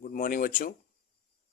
Good morning बच्चों।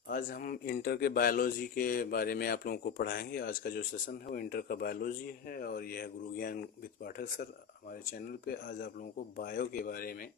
आज हम इंटर के बायोलॉजी के बारे में आप लोगों को पढ़ाएंगे। आज का जो सेशन है वो इंटर का बायोलॉजी है और यह है गुरु ज्ञान विद पाठक सर हमारे चैनल पे। आज आप लोगों को बायो के बारे में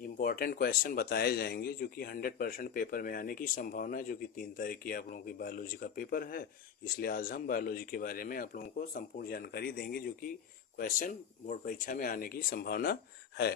इम्पॉर्टेंट क्वेश्चन बताए जाएंगे जो कि 100% पेपर में आने की संभावना है, जो कि 3 तारीख की आप लोगों की बायोलॉजी का पेपर है। इसलिए आज हम बायोलॉजी के बारे में आप लोगों को संपूर्ण जानकारी देंगे जो कि क्वेश्चन बोर्ड परीक्षा में आने की संभावना है।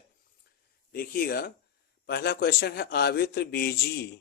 देखिएगा, पहला क्वेश्चन है आवृत्त बीजी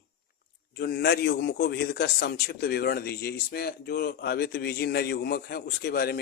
जो नर युग्मकों भेद का संक्षिप्त विवरण दीजिए। इसमें जो आवृत्त बीजी नर युग्मक हैं उसके बारे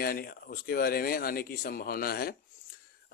में आने की संभावना है।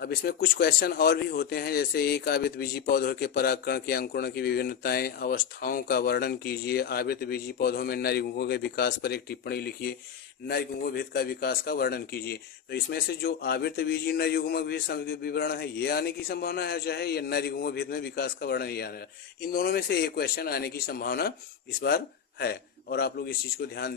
अब इसमें कुछ क्वेश्चन और भी होते हैं, जैसे एक आवृत्त बीजी पौधों के परागकण के अंकुरण की विभिन्नताएं, अवस्थाओं का वर्णन कीजिए। आवृत्त बीजी पौधों में नर युग्मकों के विकास पर एक टिप्पणी लिखिए। नर युग्मक भेद का विकास का वर्णन कीजिए। तो इसमें से जो आवृत्त बीजी नर युग्मक भेद विवरण है ये आने की संभावना है, चाहे ये नर युग्मक भेद में विकास का वर्णन ये आने, इन दोनों में से एक क्वेश्चन आने की संभावना इस बार है और आप लोग इस चीज को ध्यान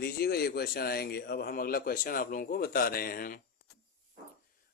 दीजिएगा, ये क्वेश्चन आएंगे। अब हम अगला क्वेश्चन आप लोगों को बता रहे हैं।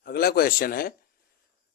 अगला क्वेश्चन है,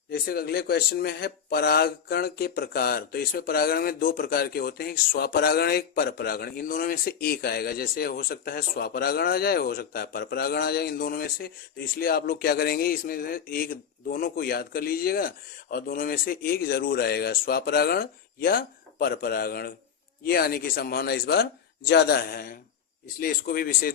जैसे अगले क्वेश्चन में है परागकण के प्रकार। तो इसमें परागण में 2 प्रकार के होते हैं, एक स्वपरागण एक परपरागण। इन दोनों में से एक आएगा, जैसे हो सकता है स्वपरागण आ जाए, हो सकता है परपरागण आ जाए, इन दोनों में से। तो इसलिए आप लोग क्या करेंगे, इसमें से एक दोनों को याद कर लीजिएगा और दोनों में से एक जरूर आएगा, स्वपरागण या परपरागण। ये आने की संभावना इस बार ज्यादा है, इसलिए इसको भी विशेष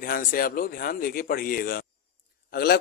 ध्यान से आप लोग ध्यान देके पढ़िएगा। अगला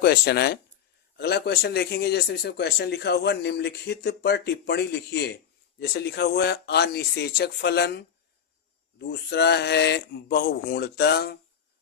क्वेश्चन देखेंगे, जैसे इसमें क्वेश्चन लिखा हुआ निम्नलिखित पर टिप्पणी लिखिए। जैसे लिखा हुआ है अनिषेचक फलन, दूसरा है बहुभूणता,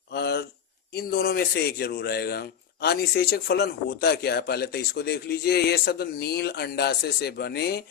और इन दोनों में से एक जरूर आएगा। अनिषेचक फलन होता क्या है पहले तो इसको देख लीजिए। ये शब्द नील अंडाशय से बने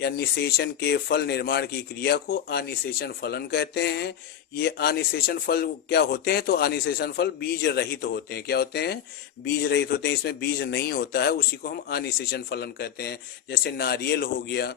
या निषेचन के फल निर्माण की क्रिया को अनिषेचन फलन कहते हैं। ये अनिषेचन फल क्या होते हैं, तो अनिषेचन फल बीज रहित होते हैं। क्या होते हैं, बीज रहित होते हैं। इसमें बीज नहीं होता है, उसी को हम अनिषेचन फलन कहते हैं। जैसे नारियल हो गया,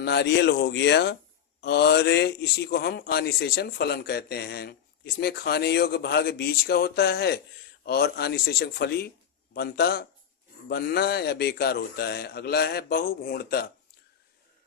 नारियल हो गया, और इसी को हम अनिषेचन फलन कहते हैं। इसमें खाने योग्य भाग बीज का होता है और अनिषेचक फली बनना या बेकार होता है। अगला है बहुभूणता।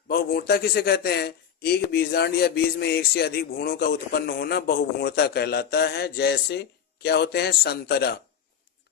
बहुभूणता किसे कहते हैं, एक बीजांड या बीज में एक से अधिक भ्रूणों का उत्पन्न होना बहुभूणता कहलाता है। जैसे क्या होते हैं,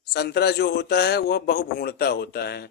संतरा जो होता है वह बहुभूणता होता है,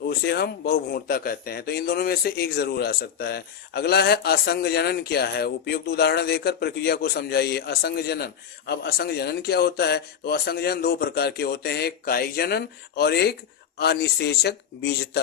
तो उसे हम बहुभूणता कहते हैं। तो इन दोनों में से एक जरूर आ सकता है। अगला है असंग जनन क्या है, उपयुक्त उदाहरण देकर प्रक्रिया को समझाइए। असंग जनन, अब असंग जनन क्या होता है, तो असंग जनन 2 प्रकार के होते हैं, एक कायिक जनन और एक अनिषेचक बीजता।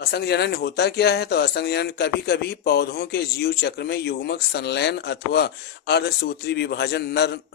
असंग जनन होता क्या है, तो असंग जनन कभी कभी पौधों के जीव चक्र में युग्मक संलयन अथवा अर्धसूत्री विभाजन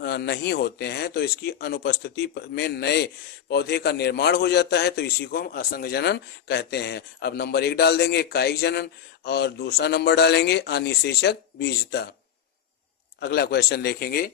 नहीं होते हैं, तो इसकी अनुपस्थिति में नए पौधे का निर्माण हो जाता है, तो इसी को हम असंग जनन कहते हैं। अब नंबर 1 डाल देंगे कायिक जनन और दूसरा नंबर डालेंगे अनिषेचक बीजता। अगला क्वेश्चन देखेंगे।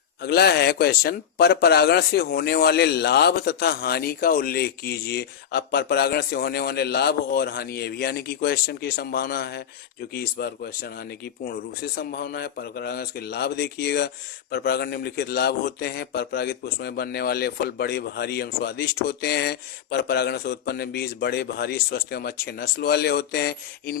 अगला है क्वेश्चन पर परागण से होने वाले लाभ तथा हानि का उल्लेख कीजिए। अब पर परागण से होने वाले लाभ और हानि ये भी आने की क्वेश्चन की संभावना है, जो कि इस बार क्वेश्चन आने की पूर्ण रूप से संभावना है। पर परागण के लाभ देखिएगा, पर परागण निम्नलिखित लाभ होते हैं। पर परागित पुष्प में बनने वाले फल बड़े भारी एवं स्वादिष्ट होते हैं। पर परागण से उत्पन्न बीज बड़े भारी स्वस्थ एवं अच्छे नस्ल वाले होते हैं। इन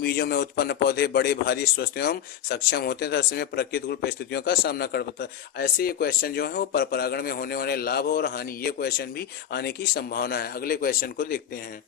बीजों में उत्पन्न पौधे बड़े भारी स्वस्थ एवं सक्षम होते हैं तथा में प्रतिकूल परिस्थितियों का सामना कर पाता है। ऐसे क्वेश्चन जो है वो पर परागण में होने वाले लाभ और हानि, ये क्वेश्चन भी आने की संभावना है। अगले क्वेश्चन को देखते हैं।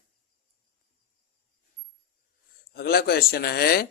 अगला क्वेश्चन है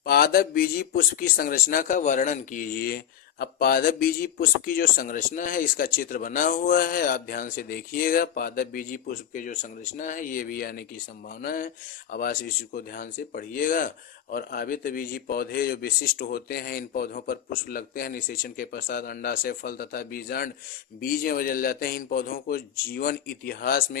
पादप बीजी पुष्प की संरचना का वर्णन कीजिए। अब पादप बीजी पुष्प की जो संरचना है इसका चित्र बना हुआ है, आप ध्यान से देखिएगा। पादप बीजी पुष्प के जो संरचना है ये भी आने की संभावना है। अब आज इसको ध्यान से पढ़िएगा। और आवृत्त बीजी पौधे जो विशिष्ट होते हैं, इन पौधों पर पुष्प लगते हैं। निषेचन के पश्चात अंडाशय, फल तथा बीजांड बीज में बदल जाते हैं। इन पौधों को जीवन इतिहास में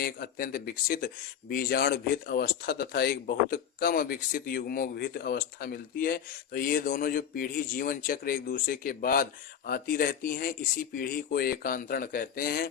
एक अत्यंत विकसित बीजाणुभित अवस्था तथा एक बहुत कम विकसित युग्मोभित अवस्था मिलती है। तो ये दोनों जो पीढ़ी जीवन चक्र एक दूसरे के बाद आती रहती हैं, इसी पीढ़ी को एकांतरण कहते हैं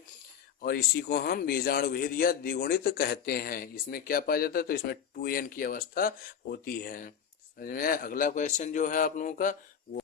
और इसी को हम बीजाणुभेद या द्विगुणित कहते हैं। इसमें क्या पाया जाता है, तो इसमें 2n की अवस्था होती है। समझ में आया। अगला क्वेश्चन जो है आप लोगों का वो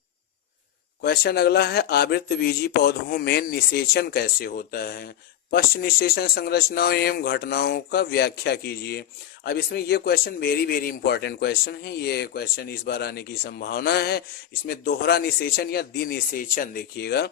क्वेश्चन अगला है आवृत्त बीजी पौधों में निषेचन कैसे होता है। पश्च निषेचन संरचनाओं एवं घटनाओं का व्याख्या कीजिए। अब इसमें ये question very very important question है, ये क्वेश्चन इस बार आने की संभावना है। इसमें दोहरा निषेचन या द्विनिषेचन देखिएगा,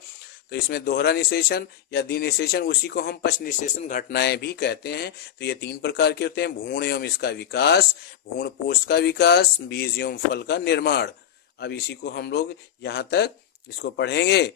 तो इसमें दोहरा निषेचन या द्विनिषेचन, उसी को हम पश्च निषेचन घटनाएं भी कहते हैं। तो ये 3 प्रकार के होते हैं: भ्रूण एवं इसका विकास, भ्रूण पोष का विकास, बीज एवं फल का निर्माण। अब इसी को हम लोग यहाँ तक इसको पढ़ेंगे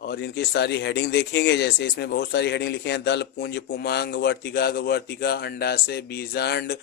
और इनकी सारी हेडिंग देखेंगे। जैसे इसमें बहुत सारी हेडिंग लिखे हैं: दल, पुंज, पुमांग, वर्तिका, वर्तिका, अंडाशय, बीजांड,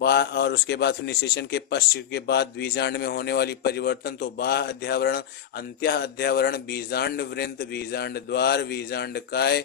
और उसके बाद फिर निषेचन के पश्च के बाद बीजांड में होने वाली परिवर्तन, तो बाह्य अध्यावरण, अंत्य अध्यावरण, बीजांड वृंत, बीजांड द्वार, बीजांड काय,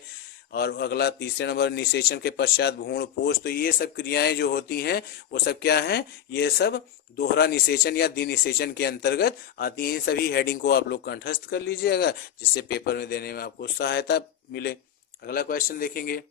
और अगला तीसरे नंबर निषेचन के पश्चात भ्रूण पोष। तो ये सब क्रियाएं जो होती हैं वो सब क्या हैं, ये सब दोहरा निषेचन या द्विनिषेचन के अंतर्गत आती हैं। इन सभी हेडिंग को आप लोग कंठस्थ कर लीजिएगा, जिससे पेपर में देने में आपको सहायता मिले। अगला क्वेश्चन देखेंगे।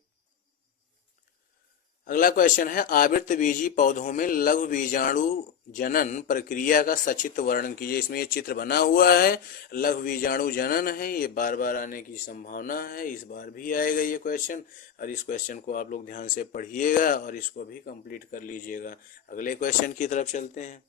अगला क्वेश्चन है, आवृत्त बीजी पौधों में लघु बीजाणु जनन प्रक्रिया का सचित्र वर्णन कीजिए। इसमें ये चित्र बना हुआ है, लघु बीजाणु जनन है, ये बार बार आने की संभावना है, इस बार भी आएगा ये क्वेश्चन। और इस क्वेश्चन को आप लोग ध्यान से पढ़िएगा और इसको भी कंप्लीट कर लीजिएगा। अगले क्वेश्चन की तरफ चलते हैं।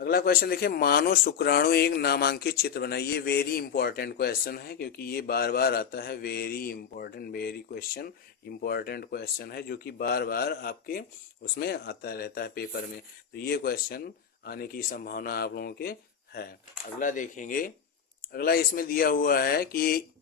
अगला क्वेश्चन देखिए, मानव शुक्राणु एक नामांकित चित्र बनाइए। वेरी इंपॉर्टेंट क्वेश्चन है, क्योंकि ये बार बार आता है। Very important, very question important question है, जो कि बार बार आपके उसमें आता रहता है पेपर में। तो ये क्वेश्चन आने की संभावना आप लोगों के है। अगला देखेंगे। अगला इसमें दिया हुआ है कि,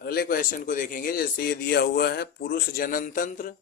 अगले क्वेश्चन को देखेंगे। जैसे ये दिया हुआ है, पुरुष जनन तंत्र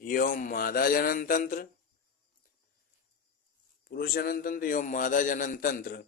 एवं मादा जनन तंत्र, पुरुष जनन तंत्र एवं मादा जनन तंत्र,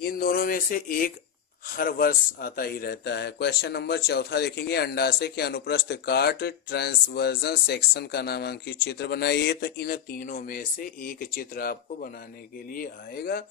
इन दोनों में से एक हर वर्ष आता ही रहता है। क्वेश्चन नंबर 4 देखेंगे, अंडाशय के अनुप्रस्थ काट ट्रांसवर्जन सेक्शन का नामांकित चित्र बनाइए। तो इन तीनों में से एक चित्र आपको बनाने के लिए आएगा।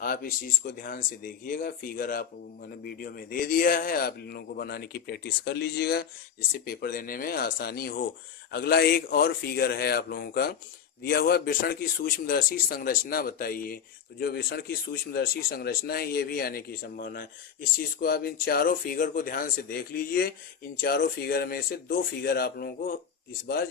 आप इस चीज को ध्यान से देखिएगा। फिगर आप मैंने वीडियो में दे दिया है, आप इन लोगों को बनाने की प्रैक्टिस कर लीजिएगा, जिससे पेपर देने में आसानी हो। अगला एक और फिगर है आप लोगों का दिया हुआ, विषण की सूक्ष्मदर्शी संरचना बताइए। तो जो विषण की सूक्ष्मदर्शी संरचना है, ये भी आने की संभावना है। इस चीज को आप इन चारों फिगर को ध्यान से देख लीजिए। इन चारों फिगर में से 2 फिगर आप लोगों को इस बार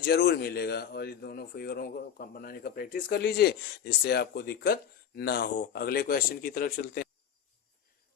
जरूर मिलेगा, और इस दोनों फिगरों को बनाने का प्रैक्टिस कर लीजिए, जिससे आपको दिक्कत ना हो। अगले क्वेश्चन की तरफ चलते हैं।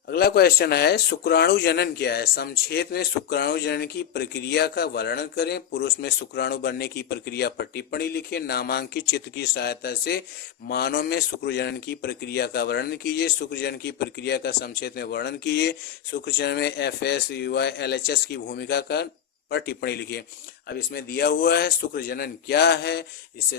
अगला क्वेश्चन है, शुक्राणु जनन क्या है? संक्षेप में शुक्राणु जनन की प्रक्रिया का वर्णन करें। पुरुष में शुक्राणु बनने की प्रक्रिया पर टिप्पणी लिखें। नामांकित चित्र की सहायता से मानव में शुक्र जनन की प्रक्रिया का वर्णन कीजिए। शुक्र जनन की प्रक्रिया का संक्षेप में वर्णन कीजिए। शुक्र जनन में FS, UY, LHS की भूमिका का पर टिप्पणी लिखिए। अब इसमें दिया हुआ है शुक्र जनन क्या है, इससे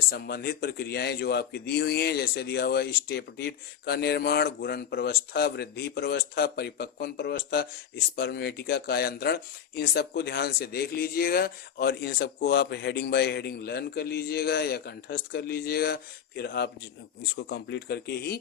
संबंधित प्रक्रियाएं जो आपकी दी हुई हैं। जैसे दिया हुआ है स्टेपटिड का निर्माण, गुणन प्रवस्था, वृद्धि प्रवस्था, परिपक्वन प्रवस्था, स्पर्मेटिका का यंत्रण। इन सबको ध्यान से देख लीजिएगा और इन सबको आप हेडिंग बाय हेडिंग लर्न कर लीजिएगा या कंठस्थ कर लीजिएगा। फिर आप इसको कंप्लीट करके ही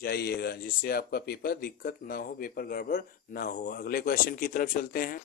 जाइएगा, जिससे आपका पेपर दिक्कत ना हो, पेपर गड़बड़ ना हो। अगले क्वेश्चन की तरफ चलते हैं।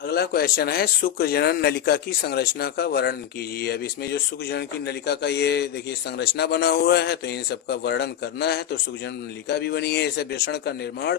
अगला क्वेश्चन है, शुक्र जनन नलिका की संरचना का वर्णन कीजिए। अब इसमें जो शुक्र जनन की नलिका का ये देखिए संरचना बना हुआ है, तो इन सब का वर्णन करना है। तो शुक्र जनन नलिका भी बनी है। इसे वृषण का निर्माण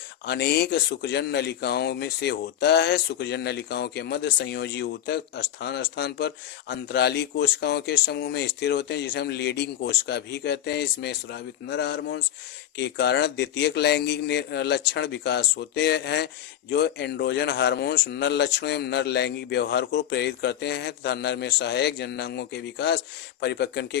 अनेक शुक्रजन नलिकाओं में से होता है। शुक्रजन नलिकाओं के मध्य संयोजी ऊतक स्थान स्थान पर अंतराली कोशिकाओं के समूह में स्थिर होते हैं, जिसे हम लीडिंग कोशिका भी कहते हैं। इसमें स्रावित नर हार्मोन्स के कारण द्वितीयक लैंगिक लक्षण विकास होते हैं, जो एंड्रोजन हार्मोन्स नर लक्षणों एवं नर लैंगिक व्यवहार को प्रेरित करते हैं तथा नर में सहायक जननांगों के विकास परिपक्वन के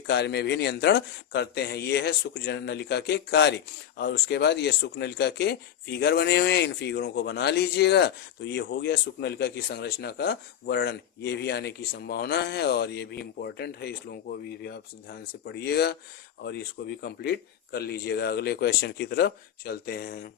कार्य में भी नियंत्रण करते हैं। ये है शुक्र जनन नलिका के कार्य। और उसके बाद ये शुक्र नलिका के फिगर बने हुए हैं, इन फिगरों को बना लीजिएगा। तो ये हो गया शुक्र नलिका की संरचना का वर्णन। ये भी आने की संभावना है और ये भी इम्पोर्टेंट है, इस लोगों को भी आप ध्यान से पढ़िएगा और इसको भी कंप्लीट कर लीजिएगा। अगले क्वेश्चन की तरफ चलते हैं।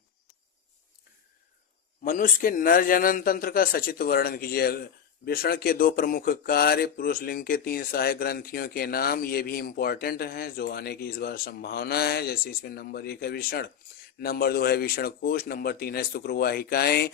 मनुष्य के नर जनन तंत्र का सचित्र वर्णन कीजिए। वृषण के 2 प्रमुख कार्य, पुरुष लिंग के 3 सहायक ग्रंथियों के नाम, ये भी इम्पोर्टेंट हैं, जो आने की इस बार संभावना है। जैसे इसमें नंबर 1 है वृषण, नंबर 2 है वृषण कोश, नंबर 3 है शुक्रवाहिकाएं,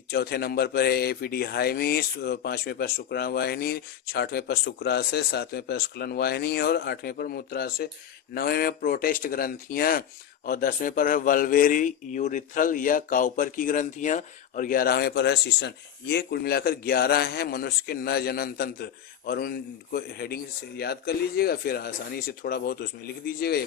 चौथे नंबर पर है एपीडी हाइमिस, 5वें पर शुक्राणु वाहिनी, 6वें पर शुक्राशय, 7वें पर स्खलन वाहिनी और 8वें पर मूत्राशय, 9वें में प्रोटेस्ट ग्रंथियां और 10वें पर है वल्वेरी यूरिथ्रल या काउपर की ग्रंथियां, और 11वें पर है सीसन। ये कुल मिलाकर 11 हैं मनुष्य के नर जनन तंत्र, और उनको हेडिंग से याद कर लीजिएगा, फिर आसानी से थोड़ा बहुत उसमें लिख दीजिएगा, ये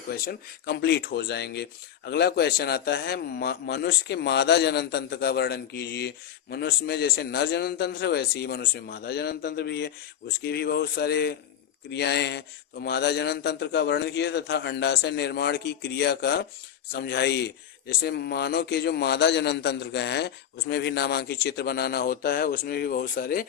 क्वेश्चन कंप्लीट हो जाएंगे। अगला क्वेश्चन आता है मनुष्य के मादा जनन तंत्र का वर्णन कीजिए। मनुष्य में जैसे नर जनन तंत्र वैसे ही मनुष्य में मादा जनन तंत्र भी है, उसके भी बहुत सारे क्रियाएं हैं। तो मादा जनन तंत्र का वर्णन कीजिए तथा अंडाशय निर्माण की क्रिया का समझाइए। जैसे मानव के जो मादा जनन तंत्र का है उसमें भी नामांकित चित्र बनाना होता है, उसमें भी बहुत सारे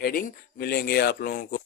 हेडिंग मिलेंगे आप लोगों को।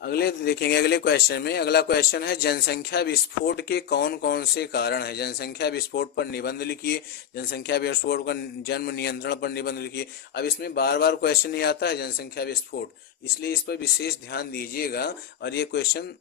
अगले देखेंगे अगले क्वेश्चन में। अगला क्वेश्चन है जनसंख्या विस्फोट के कौन कौन से कारण है। जनसंख्या विस्फोट पर निबंध लिखिए। जनसंख्या विस्फोट का जन्म नियंत्रण पर निबंध लिखिए। अब इसमें बार बार क्वेश्चन ही आता है जनसंख्या विस्फोट, इसलिए इस पर विशेष ध्यान दीजिएगा। और ये क्वेश्चन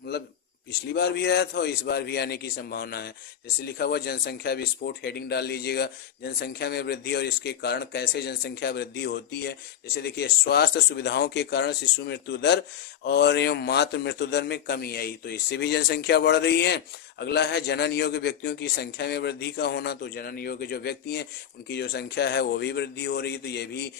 मतलब पिछली बार भी आया था और इस बार भी आने की संभावना है। जैसे लिखा हुआ जनसंख्या विस्फोट, हेडिंग डाल लीजिएगा। जनसंख्या में वृद्धि और इसके कारण, कैसे जनसंख्या वृद्धि होती है। जैसे देखिए स्वास्थ्य सुविधाओं के कारण शिशु मृत्यु दर और एवं मातृ मृत्यु दर में कमी आई, तो इससे भी जनसंख्या बढ़ रही है। अगला है जनन योग्य व्यक्तियों की संख्या में वृद्धि का होना, तो जनन योग्य जो व्यक्ति हैं उनकी जो संख्या है वो भी वृद्धि हो रही है, तो ये भी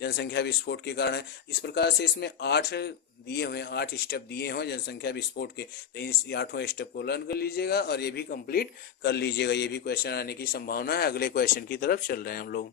जनसंख्या विस्फोट के कारण है। इस प्रकार से इसमें 8 दिए हुए, 8 स्टेप दिए हुए जनसंख्या विस्फोट के, तो इन 8 स्टेप को लर्न कर लीजिएगा और ये भी कंप्लीट कर लीजिएगा। ये भी क्वेश्चन आने की संभावना है। अगले क्वेश्चन की तरफ चल रहे हैं हम लोग।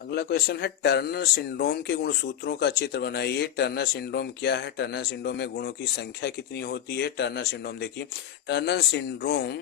अगला क्वेश्चन है टर्नर सिंड्रोम के गुणसूत्रों का चित्र बनाइए। टर्नर सिंड्रोम क्या है, टर्नर सिंड्रोम में गुणों की संख्या कितनी होती है। टर्नर सिंड्रोम देखिए, टर्नर सिंड्रोम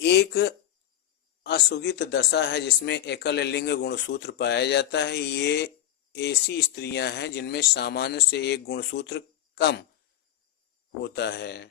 एक असुगित दशा है जिसमें एकल लिंग गुणसूत्र पाया जाता है। ये ऐसी स्त्रियां हैं जिनमें सामान्य से एक गुणसूत्र कम होता है,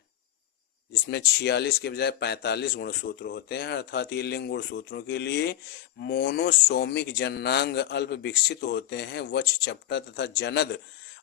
जिसमें 46 के बजाय 45 गुणसूत्र होते हैं। अर्थात ये लिंग गुणसूत्रों के लिए मोनोसोमिक जननांग अल्प विकसित होते हैं, वक्ष चपटा तथा जनद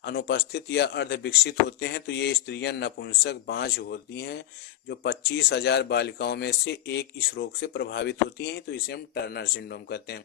अनुपस्थित या अर्ध विकसित होते हैं। तो ये स्त्रियां नपुंसक बांझ होती हैं, जो 25,000 बालिकाओं में से एक इस रोग से प्रभावित होती हैं, तो इसे हम टर्नर सिंड्रोम कहते हैं।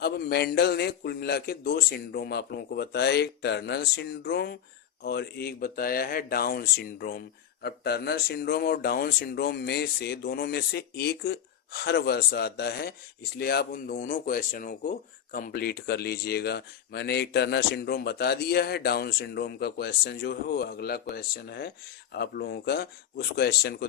अब मेंडल ने कुल मिला के 2 सिंड्रोम आप लोगों को बताया, एक टर्नर सिंड्रोम और एक बताया है डाउन सिंड्रोम। अब टर्नर सिंड्रोम और डाउन सिंड्रोम में से दोनों में से एक हर वर्ष आता है, इसलिए आप उन दोनों क्वेश्चनों को कंप्लीट कर लीजिएगा। मैंने एक टर्नर सिंड्रोम बता दिया है, डाउन सिंड्रोम का क्वेश्चन जो है वो अगला क्वेश्चन है आप लोगों का, उस क्वेश्चन को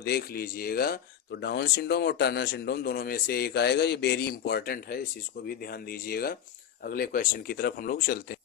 देख लीजिएगा। तो डाउन सिंड्रोम और टर्नर सिंड्रोम दोनों में से एक आएगा, ये वेरी इंपॉर्टेंट है, इस चीज़ को भी ध्यान दीजिएगा। अगले क्वेश्चन की तरफ हम लोग चलते हैं।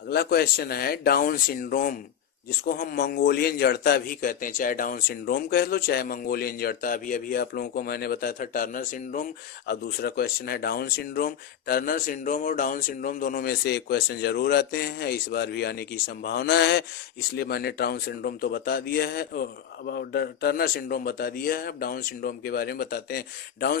अगला क्वेश्चन है डाउन सिंड्रोम, जिसको हम मंगोलियन जड़ता भी कहते हैं। चाहे डाउन सिंड्रोम कह लो चाहे मंगोलियन जड़ता। अभी अभी आप लोगों को मैंने बताया था टर्नर सिंड्रोम, और दूसरा क्वेश्चन है डाउन सिंड्रोम। टर्नर सिंड्रोम और डाउन सिंड्रोम दोनों में से एक क्वेश्चन जरूर आते हैं, इस बार भी आने की संभावना है, इसलिए मैंने डाउन सिंड्रोम तो बता दिया है, अब टर्नर सिंड्रोम बता दिया है। अब डाउन सिंड्रोम के बारे में बताते हैं। डाउन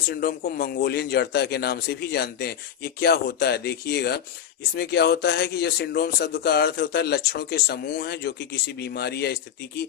सिंड्रोम को मंगोलियन जड़ता के नाम से भी जानते हैं। ये क्या होता है देखिएगा, इसमें क्या होता है कि ये सिंड्रोम शब्द का अर्थ होता है लक्षणों के समूह हैं जो कि किसी बीमारी या स्थिति की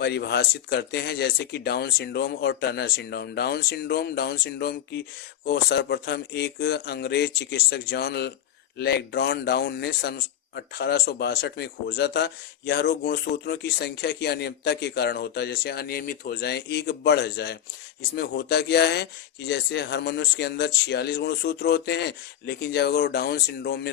परिभाषित करते हैं, जैसे कि डाउन सिंड्रोम और टर्नर सिंड्रोम। डाउन सिंड्रोम की को सर्वप्रथम एक अंग्रेज चिकित्सक जॉन लैकडॉन डाउन ने सन 1862 में खोजा था। यह रोग गुणसूत्रों की संख्या की अनियमितता के कारण होता है, जैसे अनियमित हो जाए, एक बढ़ जाए। इसमें होता क्या है कि जैसे हर मनुष्य के अंदर 46 गुणसूत्र होते हैं, लेकिन जब अगर वो डाउन सिंड्रोम में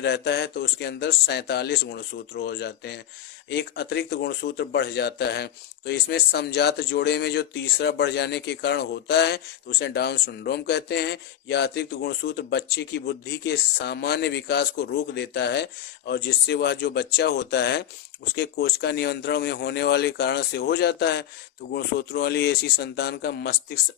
रहता है तो उसके अंदर 47 गुणसूत्र हो जाते हैं, एक अतिरिक्त गुणसूत्र बढ़ जाता है। तो इसमें समजात जोड़े में जो तीसरा बढ़ जाने के कारण होता है तो उसे डाउन सिंड्रोम कहते हैं। यह अतिरिक्त गुणसूत्र बच्चे की बुद्धि के सामान्य विकास को रोक देता है, और जिससे वह जो बच्चा होता है उसके कोशिका नियंत्रण में होने वाले कारण से हो जाता है। तो गुणसूत्रों वाली ऐसी संतान का मस्तिष्क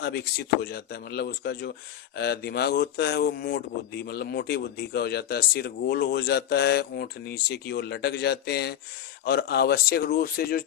अविकसित हो जाता है, मतलब उसका जो दिमाग होता है वो मोट बुद्धि मतलब मोटी बुद्धि का हो जाता है, सिर गोल हो जाता है, ओंठ नीचे की ओर लटक जाते हैं, और आवश्यक रूप से जो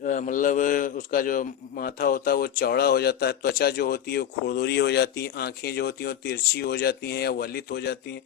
मतलब उसका जो माथा होता है वो चौड़ा हो जाता है, त्वचा जो होती है वो खुरदुरी हो जाती है, आंखें जो होती हैं वो तिरछी हो जाती हैं या वलित हो जाती हैं।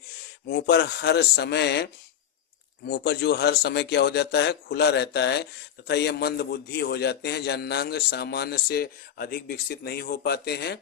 मुंह पर जो हर समय क्या हो जाता है, खुला रहता है, तथा ये मंद बुद्धि हो जाते हैं। जननांग सामान्य से अधिक विकसित नहीं हो पाते हैं,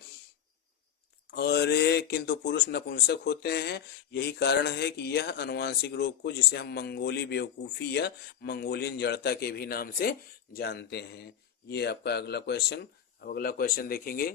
और किंतु पुरुष नपुंसक होते हैं। यही कारण है कि यह आनुवांशिक रोग को, जिसे हम मंगोली बेवकूफ़ी या मंगोलियन जड़ता के भी नाम से जानते हैं। ये आपका अगला क्वेश्चन अब अगला क्वेश्चन देखेंगे।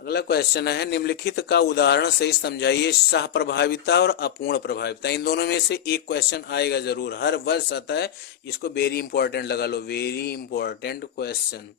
अगला क्वेश्चन है निम्नलिखित का उदाहरण सही समझाइए। सह प्रभाविता और अपूर्ण प्रभाविता, इन दोनों में से एक क्वेश्चन आएगा जरूर, हर वर्ष आता है। इसको वेरी इंपॉर्टेंट लगा लो, वेरी इंपॉर्टेंट क्वेश्चन।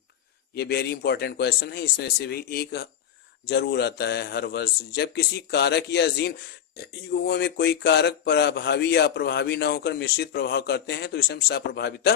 ये वेरी इंपॉर्टेंट क्वेश्चन है, इसमें से भी एक जरूर आता है हर वर्ष। जब किसी कारक या जीन युग्मों में कोई कारक प्रभावी या अप्रभावी न होकर मिश्रित प्रभाव करते हैं तो इसे हम सप्रभाविता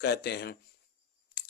कहते हैं।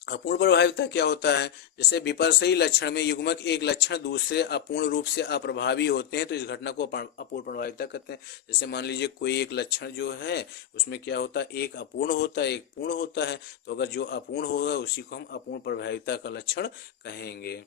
अपूर्ण प्रभाविता क्या होता है? जैसे विपर्ययी लक्षण में युग्मक एक लक्षण दूसरे अपूर्ण रूप से अप्रभावी होते हैं तो इस घटना को अपूर्ण प्रभाविता कहते हैं। जैसे मान लीजिए कोई एक लक्षण जो है उसमें क्या होता है, एक अपूर्ण होता है एक पूर्ण होता है, तो अगर जो अपूर्ण होगा उसी को हम अपूर्ण प्रभाविता का लक्षण कहेंगे।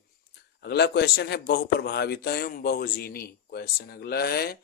अगला क्वेश्चन है बहुप्रभाविता एवं बहुजीनी क्वेश्चन। अगला है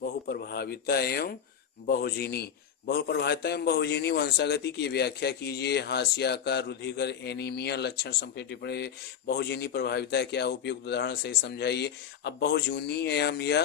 बहुप्रभाविता एवं बहुजीनी। बहुप्रभाविता एवं बहुजीनी वंशागति की व्याख्या कीजिए। हास्याकार, रुधिकर, एनीमिया लक्षण संक्षेप टिप्पणी। बहुजीनी प्रभाविता क्या, उपयुक्त उदाहरण से समझाइए। अब बहुजीनी एवं या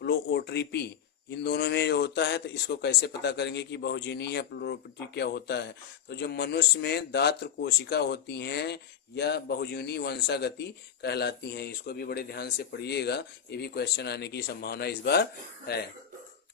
प्लोओट्रिपी, इन दोनों में जो होता है तो इसको कैसे पता करेंगे कि बहुजीनी या प्लोओट्रिपी क्या होता है? तो जो मनुष्य में दात्र कोशिका होती हैं या बहुजीनी वंशागति कहलाती हैं, इसको भी बड़े ध्यान से पढ़िएगा, ये भी क्वेश्चन आने की संभावना इस बार है।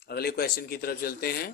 अगले क्वेश्चन की तरफ चलते हैं।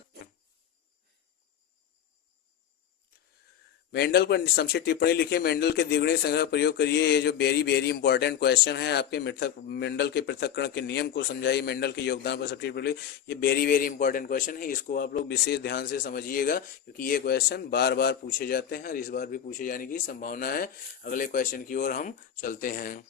मेंडल पर संक्षिप्त टिप्पणी लिखिए। मेंडल के द्विगुणित संग्रह प्रयोग करिए। ये जो वेरी इंपॉर्टेंट क्वेश्चन है आपके मेंडल के पृथक्करण के नियम को समझाइए। मेंडल के योगदान पर संक्षिप्त टिप्पणी, ये वेरी इंपॉर्टेंट क्वेश्चन है, इसको आप लोग विशेष ध्यान से समझिएगा क्योंकि ये क्वेश्चन बार बार पूछे जाते हैं और इस बार भी पूछे जाने की संभावना है। अगले क्वेश्चन की ओर हम चलते हैं।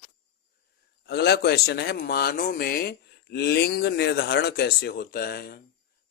अगला क्वेश्चन है मानव में लिंग निर्धारण कैसे होता है?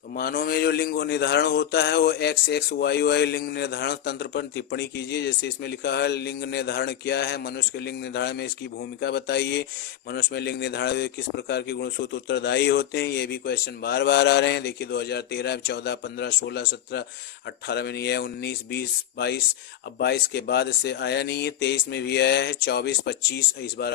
तो मानव में जो लिंग निर्धारण होता है वो XXYY लिंग निर्धारण तंत्र पर टिप्पणी कीजिए। जैसे इसमें लिखा है लिंग निर्धारण क्या है, मनुष्य के लिंग निर्धारण में इसकी भूमिका बताइए, मनुष्य में लिंग निर्धारण में किस प्रकार के गुणसूत्र उत्तरदायी होते हैं। ये भी क्वेश्चन बार बार आ रहे हैं। देखिए 2013, 14, 15, 16, 17, 18 में नहीं है, 19, 20, 22, अब 22 के बाद से आया नहीं है, 23 में भी आया है, 24, 25 इस बार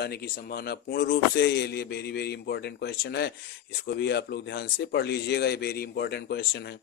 आने की संभावना पूर्ण रूप से। ये लिए वेरी इंपॉर्टेंट क्वेश्चन है, इसको भी आप लोग ध्यान से पढ़ लीजिएगा, ये वेरी इंपॉर्टेंट क्वेश्चन है।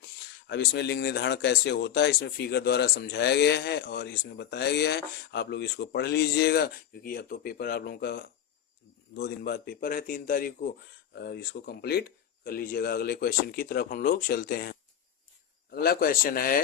अब इसमें लिंग निर्धारण कैसे होता है इसमें फिगर द्वारा समझाया गया है और इसमें बताया गया है, आप लोग इसको पढ़ लीजिएगा क्योंकि अब तो पेपर आप लोगों का 2 दिन बाद पेपर है 3 तारीख को, इसको कंप्लीट कर लीजिएगा। अगले क्वेश्चन की तरफ हम लोग चलते हैं। अगला क्वेश्चन है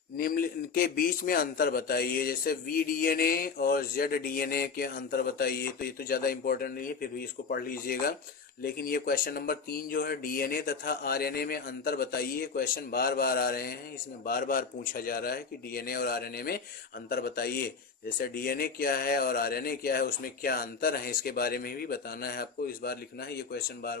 निम्न के बीच में अंतर बताइए। जैसे VDNA और ZDNA के अंतर बताइए, तो ये तो ज़्यादा इंपॉर्टेंट नहीं है, फिर भी इसको पढ़ लीजिएगा। लेकिन ये क्वेश्चन नंबर 3 जो है DNA तथा RNA में अंतर बताइए, क्वेश्चन बार बार आ रहे हैं, इसमें बार बार पूछा जा रहा है कि DNA और RNA में अंतर बताइए। जैसे DNA क्या है और RNA क्या है, उसमें क्या अंतर है, इसके बारे में भी बताना है आपको, इस बार लिखना है। ये क्वेश्चन बार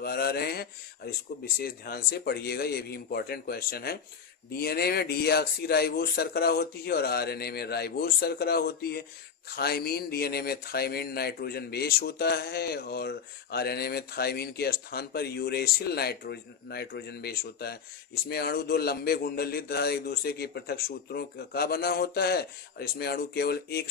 बार आ रहे हैं और इसको विशेष ध्यान से पढ़िएगा, ये भी इंपॉर्टेंट क्वेश्चन है। DNA में डीऑक्सीराइबोज शर्करा होती है और RNA में राइबोज शर्करा होती है। थाइमीन, DNA में थाइमीन नाइट्रोजन बेस होता है और RNA में थाइमीन के स्थान पर यूरेसिल नाइट्रोजन बेस होता है। इसमें अणु 2 लंबे कुंडलित तथा एक दूसरे के पृथक सूत्रों का बना होता है और इसमें अणु केवल एक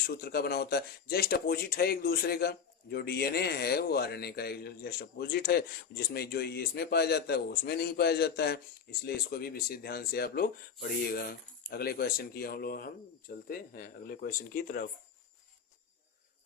सूत्र का बना होता है, जस्ट अपोजिट है एक दूसरे का। जो DNA है वो RNA का एक जस्ट अपोजिट है, जिसमें जो इसमें पाया जाता है वो उसमें नहीं पाया जाता है, इसलिए इसको भी विशेष ध्यान से आप लोग पढ़िएगा। अगले क्वेश्चन की हम चलते हैं अगले क्वेश्चन की तरफ।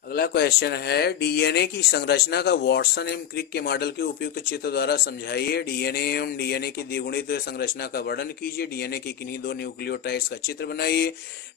अगला क्वेश्चन है DNA की संरचना का वाटसन एवं क्रिक के मॉडल के उपयुक्त चित्र द्वारा समझाइए। DNA एवं DNA की द्विगुणित संरचना का वर्णन कीजिए। DNA की किन्हीं 2 न्यूक्लियोटाइड्स का चित्र बनाइए।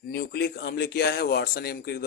न्यूक्लिक अम्ल क्या है, वाटसन एवं क्रिक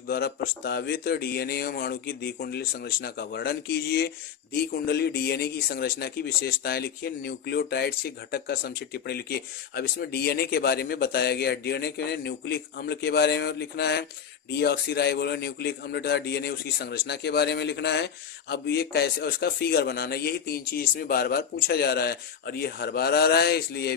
द्वारा प्रस्तावित DNA एवं अणु की द्विकुंडली संरचना का वर्णन कीजिए। द्विकुंडली DNA की संरचना की विशेषताएं लिखिए। न्यूक्लियोटाइड्स के घटक का संक्षिप्त टिप्पणी लिखिए। अब इसमें DNA के बारे में बताया गया है, DNA के न्यूक्लिक अम्ल के बारे में लिखना है, डीऑक्सीराइबोज न्यूक्लिक अम्ल तथा DNA उसकी संरचना के बारे में लिखना है। अब ये कैसे, उसका फिगर बनाना है, यही 3 चीज इसमें बार बार पूछा जा रहा है और ये हर बार आ रहा है, इसलिए ये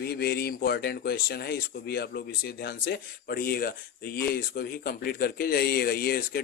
भी वेरी इंपॉर्टेंट क्वेश्चन है, इसको भी आप लोग इसे ध्यान से पढ़िएगा। तो ये इसको भी कंप्लीट करके जाइएगा। ये इसके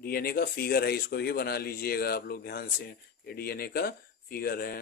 DNA का फिगर है, इसको भी बना लीजिएगा आप लोग ध्यान से, ये DNA का फिगर है।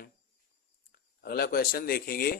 अगला क्वेश्चन देखेंगे।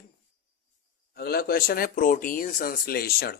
अगला क्वेश्चन है प्रोटीन संश्लेषण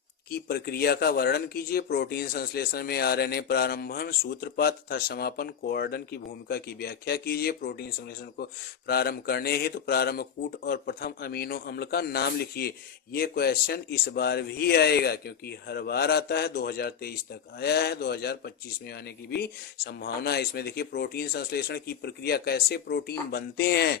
की प्रक्रिया का वर्णन कीजिए। प्रोटीन संश्लेषण में आरएनए प्रारंभन, सूत्रपात तथा समापन कोऑर्डन की भूमिका की व्याख्या कीजिए। प्रोटीन संश्लेषण को प्रारंभ करने हेतु प्रारंभ कूट और प्रथम अमीनो अम्ल का नाम लिखिए। ये क्वेश्चन इस बार भी आएगा, क्योंकि हर बार आता है। 2023 तक आया है, 2025 में आने की भी संभावना है। इसमें देखिए प्रोटीन संश्लेषण की प्रक्रिया, कैसे प्रोटीन बनते हैं।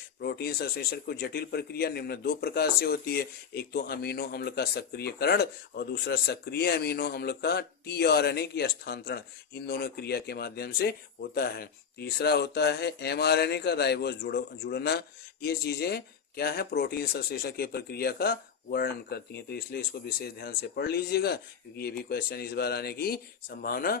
प्रोटीन संश्लेषण को जटिल प्रक्रिया निम्न दो प्रकार से होती है। एक तो अमीनो अम्ल का सक्रियकरण और दूसरा सक्रिय अमीनो अम्ल का टीआरएनए की स्थानांतरण। इन दोनों क्रिया के माध्यम से होता है। तीसरा होता है एमआरएनए का राइबोस जुड़ना। ये चीजें क्या है, प्रोटीन संश्लेषण की प्रक्रिया का वर्णन करती हैं। तो इसलिए इसको विशेष ध्यान से पढ़ लीजिएगा, क्योंकि ये भी क्वेश्चन इस बार आने की संभावना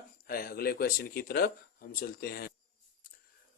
है। अगले क्वेश्चन की तरफ हम चलते हैं।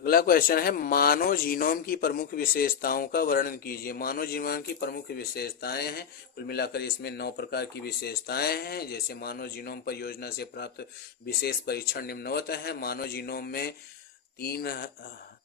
अगला क्वेश्चन है, मानव जीनोम की प्रमुख विशेषताओं का वर्णन कीजिए। मानव जीनोम की प्रमुख विशेषताएं हैं, कुल मिलाकर इसमें 9 प्रकार की विशेषताएं हैं। जैसे मानव जीनोम परियोजना से प्राप्त विशेष परीक्षण निम्नवत है। मानव जीनोम में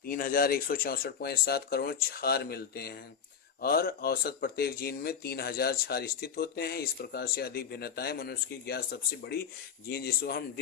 3164.7 करोड़ क्षार मिलते हैं और औसत प्रत्येक जीन में 3000 क्षार स्थित होते हैं। इस प्रकार से अधिक भिन्नताएं मनुष्य की ज्ञात सबसे बड़ी जीन, जिसको हम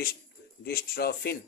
डिस्ट्रॉफिन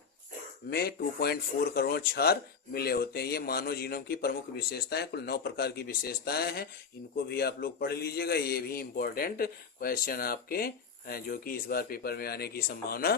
में 2.4 करोड़ क्षार मिले होते हैं। ये मानव जीनोम की प्रमुख विशेषताएं, कुल 9 प्रकार की विशेषताएं हैं। इनको भी आप लोग पढ़ लीजिएगा। ये भी इम्पोर्टेंट क्वेश्चन आपके हैं, जो कि इस बार पेपर में आने की संभावना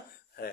है।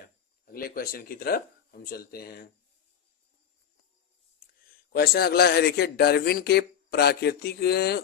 अगले क्वेश्चन की तरफ हम चलते हैं। क्वेश्चन अगला है, देखिए, डार्विन के प्राकृतिक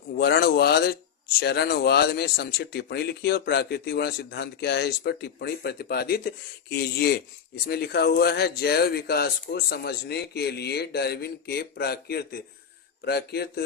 वर्णवाद चरणवाद में संक्षिप्त टिप्पणी लिखिए और प्राकृतिक वर्ण सिद्धांत क्या है, इस पर टिप्पणी प्रतिपादित कीजिए। इसमें लिखा हुआ है, जैव विकास को समझने के लिए डार्विन के प्राकृत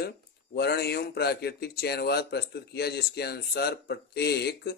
वर्ण एवं प्राकृतिक चयनवाद प्रस्तुत किया, जिसके अनुसार प्रत्येक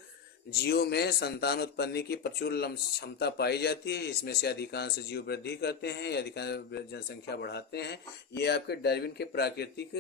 जीव में संतान उत्पत्ति की प्रचुर क्षमता पाई जाती है। इसमें से अधिकांश जीव वृद्धि करते हैं या अधिकांश जनसंख्या बढ़ाते हैं। ये आपके डार्विन के प्राकृतिक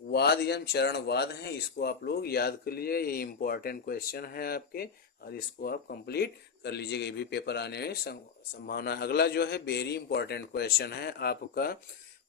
वाद या चरणवाद हैं। इसको आप लोग याद कर लीजिए, ये इंपॉर्टेंट क्वेश्चन है आपके, और इसको आप कंप्लीट कर लीजिएगा। ये भी पेपर आने में संभावना। अगला जो है वेरी इंपॉर्टेंट क्वेश्चन है आपका,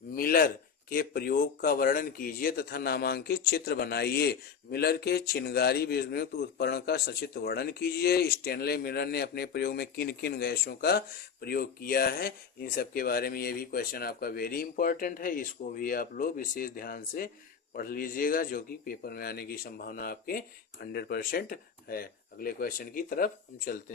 मिलर के प्रयोग का वर्णन कीजिए तथा नामांकित चित्र बनाइए। मिलर के चिनगारी बीजयुक्त उत्परण का सचित्र वर्णन कीजिए। स्टैनले मिलर ने अपने प्रयोग में किन किन गैसों का प्रयोग किया है, इन सब के बारे में ये भी क्वेश्चन आपका वेरी इंपॉर्टेंट है। इसको भी आप लोग विशेष ध्यान से पढ़ लीजिएगा, जो कि पेपर में आने की संभावना आपके 100% है। अगले क्वेश्चन की तरफ हम चलते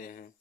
हैं।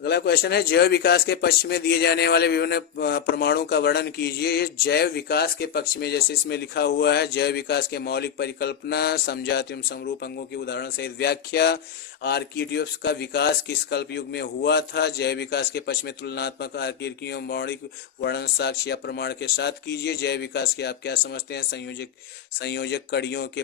अगला क्वेश्चन है, जैव विकास के पक्ष में दिए जाने वाले विभिन्न प्रमाणों का वर्णन कीजिए। ये जैव विकास के पक्ष में, जैसे इसमें लिखा हुआ है, जैव विकास के मौलिक परिकल्पना, समजात एवं समरूप अंगों की उदाहरण सहित व्याख्या, आर्किड्यूप्स का विकास किस कल्प युग में हुआ था। जैव विकास के पक्ष में तुलनात्मक आर्किड एवं मौलिक वर्णन साक्ष्य या प्रमाण के साथ कीजिए। जैव विकास के आप क्या समझते हैं, संयोजक कड़ियों के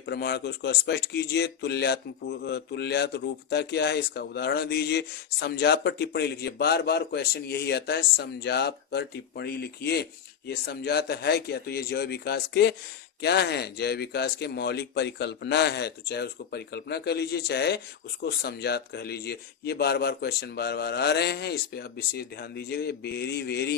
प्रमाण को उसको स्पष्ट कीजिए। तुल्यात रूपता क्या है, इसका उदाहरण दीजिए। समजात पर टिप्पणी लिखिए। बार बार क्वेश्चन यही आता है, समजात पर टिप्पणी लिखिए। ये समजात है क्या, तो ये जैव विकास के क्या है, जैव विकास के मौलिक परिकल्पना है। तो चाहे उसको परिकल्पना कह लीजिए, चाहे उसको समजात कह लीजिए। ये बार बार क्वेश्चन बार बार आ रहे हैं, इस पे आप विशेष ध्यान दीजिएगा। ये वेरी वेरी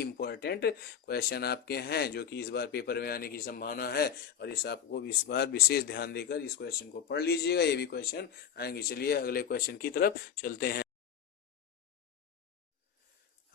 इंपॉर्टेंट क्वेश्चन आपके हैं, जो कि इस बार पेपर में आने की संभावना है, और इस आपको इस बार विशेष ध्यान देकर इस क्वेश्चन को पढ़ लीजिएगा। ये भी क्वेश्चन आएंगे। चलिए अगले क्वेश्चन की तरफ चलते हैं।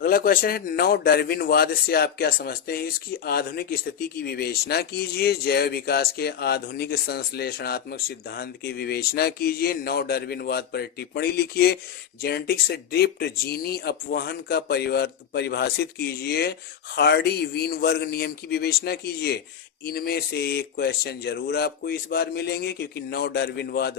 अगला क्वेश्चन है, नव डार्विनवाद से आप क्या समझते हैं, इसकी आधुनिक स्थिति की विवेचना कीजिए। जैव विकास के आधुनिक संश्लेषणात्मक सिद्धांत की विवेचना कीजिए। नव डार्विनवाद पर टिप्पणी लिखिए। जेनेटिक्स ड्रिफ्ट जीनी अपवहन का परिभाषित कीजिए। हार्डी वीनबर्ग नियम की विवेचना कीजिए। इनमें से एक क्वेश्चन जरूर आपको इस बार मिलेंगे, क्योंकि नव डार्विनवाद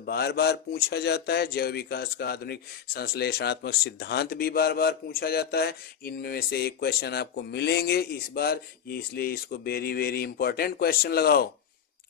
बार बार पूछा जाता है। जैव विकास का आधुनिक संश्लेषणात्मक सिद्धांत भी बार बार पूछा जाता है। इनमें से एक क्वेश्चन आपको मिलेंगे इस बार, ये इसलिए इसको वेरी वेरी इंपॉर्टेंट क्वेश्चन लगाओ।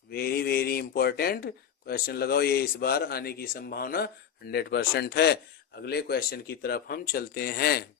वेरी वेरी इंपॉर्टेंट क्वेश्चन लगाओ, ये इस बार आने की संभावना 100% है। अगले क्वेश्चन की तरफ हम चलते हैं।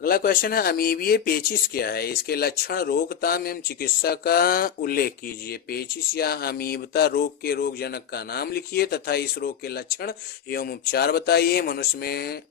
अगला क्वेश्चन है, अमीबीय पेचिस क्या है, इसके लक्षण, रोकथाम एवं चिकित्सा का उल्लेख कीजिए। पेचिस या अमीबता रोग के रोगजनक का नाम लिखिए तथा इस रोग के लक्षण एवं उपचार बताइए। मनुष्य में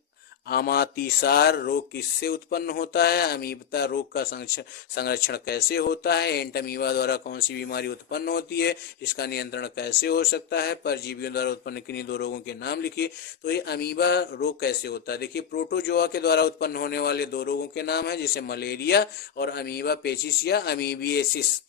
अमातिसार रोग किससे उत्पन्न होता है, अमीबा रोग का संरक्षण कैसे होता है, एंटमीबा द्वारा कौन सी बीमारी उत्पन्न होती है, इसका नियंत्रण कैसे हो सकता है, परजीवियों द्वारा उत्पन्न किन्हीं दो रोगों के नाम लिखिए। तो ये अमीबा रोग कैसे होता है, देखिए प्रोटोजोआ के द्वारा उत्पन्न होने वाले दो रोगों के नाम है, जैसे मलेरिया और अमीबा पेचिस या अमीबिएसिस।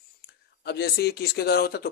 अब जैसे ये किसके द्वारा होता है, तो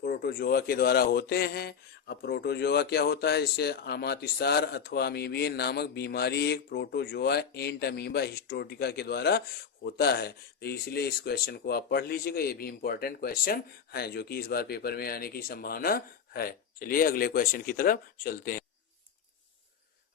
प्रोटोजोआ के द्वारा होते हैं। अब प्रोटोजोआ क्या होता है, जैसे अमातिसार अथवा अमीबियन नामक बीमारी एक प्रोटोजोआ एंट अमीबा हिस्टोटिका के द्वारा होता है। तो इसलिए इस क्वेश्चन को आप पढ़ लीजिएगा, ये भी इंपॉर्टेंट क्वेश्चन है जो कि इस बार पेपर में आने की संभावना है। चलिए अगले क्वेश्चन की तरफ चलते हैं।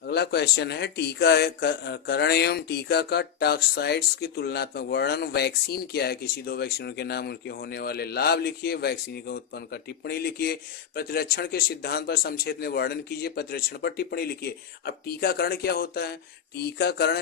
अगला क्वेश्चन है टीकाकरण एवं टीका का टॉक्साइड्स की तुलनात्मक वर्णन। वैक्सीन क्या है, किसी दो वैक्सीनों के नाम, उनके होने वाले लाभ लिखिए, वैक्सीन के उत्पन्न का टिप्पणी लिखिए, प्रतिरक्षण के सिद्धांत पर संक्षेप में वर्णन कीजिए, प्रतिरक्षण पर टिप्पणी लिखिए। अब टीकाकरण क्या होता है, टीकाकरण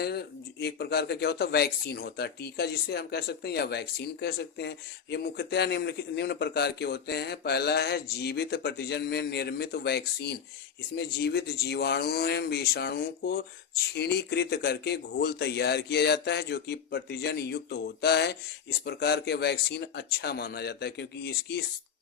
एक प्रकार का क्या होता है, वैक्सीन होता है। टीका जिसे हम कह सकते हैं या वैक्सीन कह सकते हैं। ये मुख्यतः निम्न प्रकार के होते हैं। पहला है जीवित प्रतिजन में निर्मित वैक्सीन। इसमें जीवित जीवाणुओं एवं विषाणुओं को क्षीणीकृत करके घोल तैयार किया जाता है जो कि प्रतिजन युक्त होता है। इस प्रकार के वैक्सीन अच्छा माना जाता है क्योंकि इसकी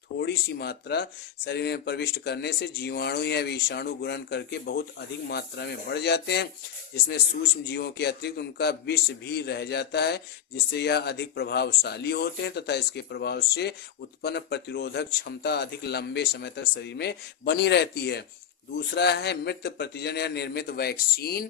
थोड़ी सी मात्रा शरीर में प्रविष्ट करने से जीवाणु या विषाणु ग्रहण करके बहुत अधिक मात्रा में बढ़ जाते हैं, जिसमें सूक्ष्म जीवों के अतिरिक्त उनका विष भी रह जाता है, जिससे यह अधिक प्रभावशाली होते हैं तथा इसके प्रभाव से उत्पन्न प्रतिरोधक क्षमता अधिक लंबे समय तक शरीर में बनी रहती है। दूसरा है मृत प्रतिजन या निर्मित वैक्सीन,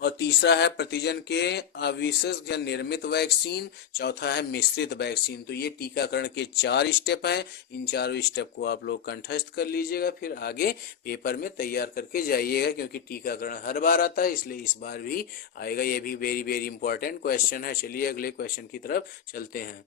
और तीसरा है प्रतिजन के अविशेष या निर्मित वैक्सीन, चौथा है मिश्रित वैक्सीन। तो ये टीकाकरण के 4 स्टेप हैं। इन चारों स्टेप को आप लोग कंठस्थ कर लीजिएगा, फिर आगे पेपर में तैयार करके जाइएगा, क्योंकि टीकाकरण हर बार आता है इसलिए इस बार भी आएगा। ये भी वेरी वेरी इंपॉर्टेंट क्वेश्चन है। चलिए अगले क्वेश्चन की तरफ चलते हैं।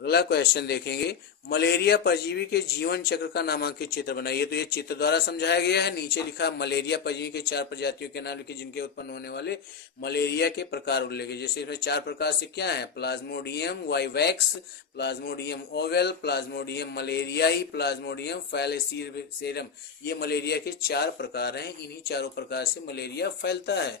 अगला क्वेश्चन देखेंगे, मलेरिया परजीवी के जीवन चक्र का नामांकित चित्र बनाइए। तो ये चित्र द्वारा समझाया गया है। नीचे लिखा मलेरिया परजीवी के 4 प्रजातियों के नाम लिखिए जिनके उत्पन्न होने वाले मलेरिया के प्रकार उल्लेखिए। जैसे इसमें 4 प्रकार से क्या है, plasmodium vivax, plasmodium ovale, plasmodium malariae, plasmodium falciparum. ये मलेरिया के 4 प्रकार हैं। इन्हीं चारों प्रकार से मलेरिया फैलता है,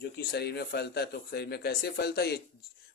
जो कि शरीर में फैलता है। तो शरीर में कैसे फैलता है, ये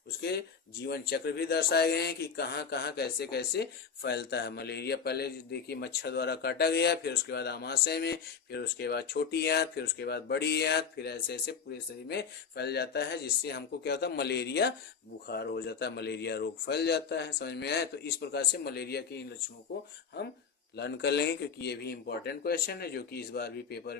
उसके जीवन चक्र भी दर्शाए गए हैं कि कहाँ कहाँ कैसे कैसे फैलता है मलेरिया। पहले देखिए मच्छर द्वारा काटा गया, फिर उसके बाद आमाशय में, फिर उसके बाद छोटी आंत, फिर उसके बाद बड़ी आंत, फिर ऐसे ऐसे पूरे शरीर में फैल जाता है, जिससे हमको क्या होता है, मलेरिया बुखार हो जाता है, मलेरिया रोग फैल जाता है। समझ में आए? तो इस प्रकार से मलेरिया के इन लक्षणों को हम लर्न कर लेंगे, क्योंकि ये भी इंपॉर्टेंट क्वेश्चन है जो कि इस बार भी पेपर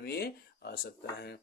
में आ सकता है।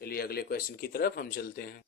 चलिए अगले क्वेश्चन की तरफ हम चलते हैं।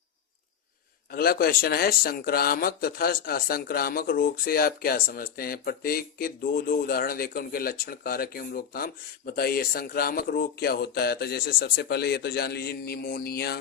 अगला क्वेश्चन है, संक्रामक तथा असंक्रामक रोग से आप क्या समझते हैं? प्रत्येक के दो दो उदाहरण देकर उनके लक्षण, कारक एवं रोकथाम बताइए। संक्रामक रोग क्या होता है? तो जैसे सबसे पहले ये तो जान लीजिए, निमोनिया,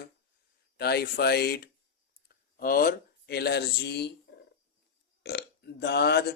टाइफाइड और एलर्जी, दाद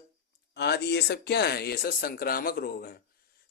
आदि, ये सब क्या है? ये सब संक्रामक रोग हैं।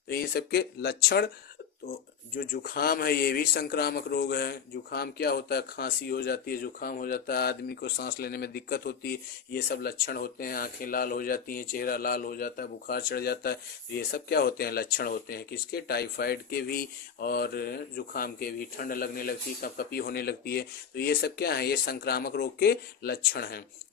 तो इन सब के लक्षण, तो जो जुखाम है ये भी संक्रामक रोग है। जुखाम क्या होता है, खांसी हो जाती है, जुखाम हो जाता है, आदमी को सांस लेने में दिक्कत होती है, ये सब लक्षण होते हैं। आंखें लाल हो जाती हैं, चेहरा लाल हो जाता है, बुखार चढ़ जाता है, तो ये सब क्या होते हैं, लक्षण होते हैं। किसके? टाइफाइड के भी और जुखाम के भी। ठंड लगने लगती है, कपकपी होने लगती है, तो ये सब क्या है, ये संक्रामक रोग के लक्षण हैं।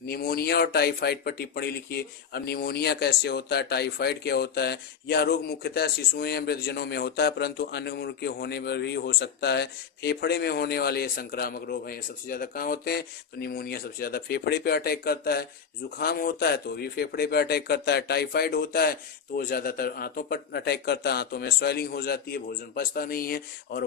निमोनिया और टाइफाइड पर टिप्पणी लिखिए। अब निमोनिया कैसे होता है, टाइफाइड क्या होता है? यह रोग मुख्यतः शिशुओं या वृद्धजनों में होता है, परंतु अन्य उम्र के होने पर भी हो सकता है। फेफड़े में होने वाले ये संक्रामक रोग हैं। ये सबसे ज़्यादा कहाँ होते हैं? तो निमोनिया सबसे ज़्यादा फेफड़े पे अटैक करता है। जुखाम होता है तो भी फेफड़े पे अटैक करता है। टाइफाइड होता है तो ज़्यादातर आंतों पर अटैक करता है, आंतों में स्वेलिंग हो जाती है, भोजन पचता नहीं है और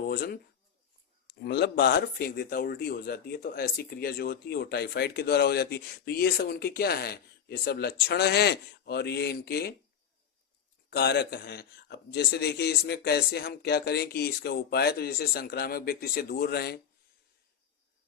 भोजन मतलब बाहर फेंक देता, उल्टी हो जाती है। तो ऐसी क्रिया जो होती है वो टाइफाइड के द्वारा हो जाती है। तो ये सब उनके क्या हैं, ये सब लक्षण हैं और ये इनके कारक हैं। अब जैसे देखिए इसमें कैसे हम क्या करें कि इसका उपाय, तो जैसे संक्रामक व्यक्ति से दूर रहें,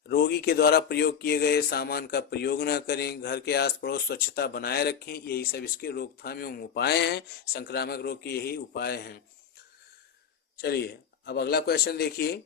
रोगी के द्वारा प्रयोग किए गए सामान का प्रयोग न करें, घर के आस पड़ोस स्वच्छता बनाए रखें, यही सब इसके रोकथाम एवं उपाय हैं। संक्रामक रोग के यही उपाय हैं। चलिए अब अगला क्वेश्चन देखिए।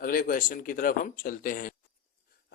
अगले क्वेश्चन की तरफ हम चलते हैं।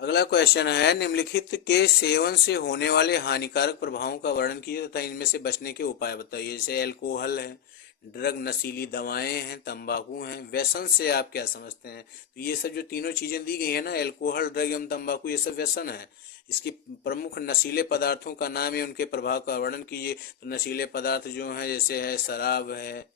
अगला क्वेश्चन है, निम्नलिखित के सेवन से होने वाले हानिकारक प्रभावों का वर्णन कीजिए तथा इनमें से बचने के उपाय बताइए। जैसे अल्कोहल है, ड्रग नशीली दवाएं हैं, तंबाकू हैं। व्यसन से आप क्या समझते हैं? तो ये सब जो तीनों चीजें दी गई है ना, एल्कोहल, ड्रग एवं तंबाकू, ये सब व्यसन है। इसकी प्रमुख नशीले पदार्थों का नाम है, उनके प्रभाव का वर्णन कीजिए। तो नशीले पदार्थ जो हैं जैसे है शराब है,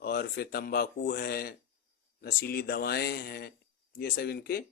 और फिर तंबाकू है, नशीली दवाएं हैं, ये सब इनके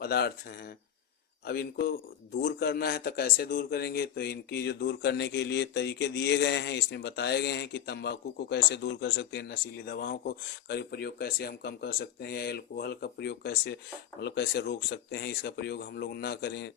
पदार्थ हैं। अब इनको दूर करना है तो कैसे दूर करेंगे? तो इनकी जो दूर करने के लिए तरीके दिए गए हैं, इसमें बताए गए हैं कि तंबाकू को कैसे दूर कर सकते हैं, नशीली दवाओं को का प्रयोग कैसे हम कम कर सकते हैं, या एल्कोहल का प्रयोग कैसे मतलब कैसे रोक सकते हैं, इसका प्रयोग हम लोग ना करें।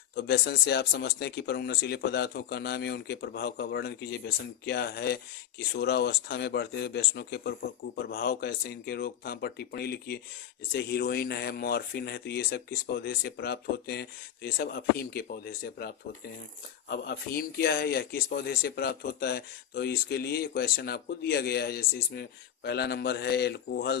तो व्यसन से आप समझते हैं कि प्रमुख नशीले पदार्थों का नाम है, उनके प्रभाव का वर्णन कीजिए। व्यसन क्या है? किशोरावस्था में बढ़ते हुए व्यसनों के कुप्रभाव कैसे, इनके रोकथाम पर टिप्पणी लिखिए। जैसे हीरोइन है, मॉर्फिन है, तो ये सब किस पौधे से प्राप्त होते हैं? तो ये सब अफीम के पौधे से प्राप्त होते हैं। अब अफीम क्या है या किस पौधे से प्राप्त होता है? तो इसके लिए क्वेश्चन आपको दिया गया है। जैसे इसमें पहला नंबर है एल्कोहल,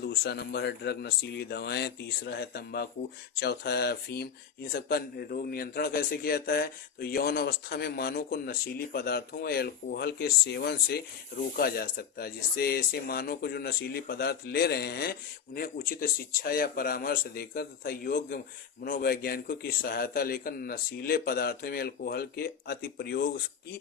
दूसरा नंबर है ड्रग नशीली दवाएं, तीसरा है तंबाकू, चौथा है अफीम। इन सबका रोग नियंत्रण कैसे किया जाता है? तो यौन अवस्था में मानव को नशीली पदार्थों व एल्कोहल के सेवन से रोका जा सकता है, जिससे ऐसे मानव को जो नशीली पदार्थ ले रहे हैं उन्हें उचित शिक्षा या परामर्श देकर तथा योग्य मनोवैज्ञानिकों की सहायता लेकर नशीले पदार्थों में एल्कोहल के अति प्रयोग की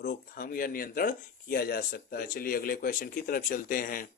रोकथाम या नियंत्रण किया जा सकता है। चलिए अगले क्वेश्चन की तरफ चलते हैं।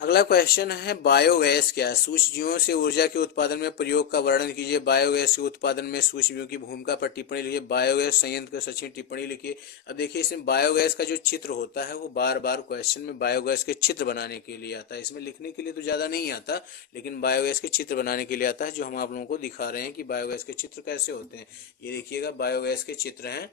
अगला क्वेश्चन है बायोगैस क्या है? सूक्ष्मजीवों से ऊर्जा के उत्पादन में प्रयोग का वर्णन कीजिए। बायोगैस के उत्पादन में सूक्ष्मजीवों की भूमिका पर टिप्पणी लिखिए। बायोगैस संयंत्र का सचिन टिप्पणी लिखिए। अब देखिए इसमें बायोगैस का जो चित्र होता है वो बार बार क्वेश्चन में बायोगैस के चित्र बनाने के लिए आता है। इसमें लिखने के लिए तो ज़्यादा नहीं आता, लेकिन बायोगैस के चित्र बनाने के लिए आता है, जो हम आप लोगों को दिखा रहे हैं कि बायोगैस के चित्र कैसे होते हैं। ये देखिएगा बायोगैस के चित्र हैं।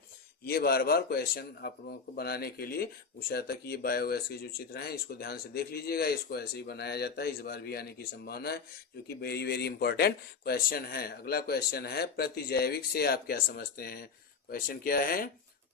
ये बार बार क्वेश्चन आप लोगों को बनाने के लिए पूछा जाता है कि ये बायोगैस के जो चित्र हैं इसको ध्यान से देख लीजिएगा। इसको ऐसे ही बनाया जाता है, इस बार भी आने की संभावना है, जो कि वेरी वेरी इंपॉर्टेंट क्वेश्चन है। अगला क्वेश्चन है प्रतिजैविक से आप क्या समझते हैं? क्वेश्चन क्या है?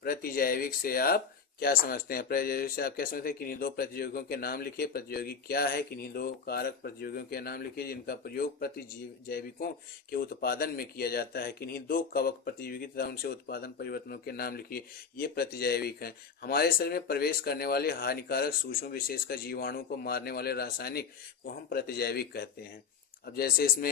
प्रतिजैविक से आप क्या समझते हैं? प्रतियोगियों से आप क्या समझते हैं? किन्हीं दो प्रतियोगियों के नाम लिखिए। प्रतियोगी क्या है? किन्हीं दो कारक प्रतियोगियों के नाम लिखिए जिनका प्रयोग प्रतिजैविकों के उत्पादन में किया जाता है। किन्हीं दो कवक प्रतियोगी तथा उनसे उत्पादन परिवर्तनों के नाम लिखिए। ये प्रतिजैविक हैं। हमारे शरीर में प्रवेश करने वाले हानिकारक सूक्ष्म विशेषकर जीवाणु को मारने वाले रासायनिक को हम प्रतिजैविक कहते हैं। अब जैसे इसमें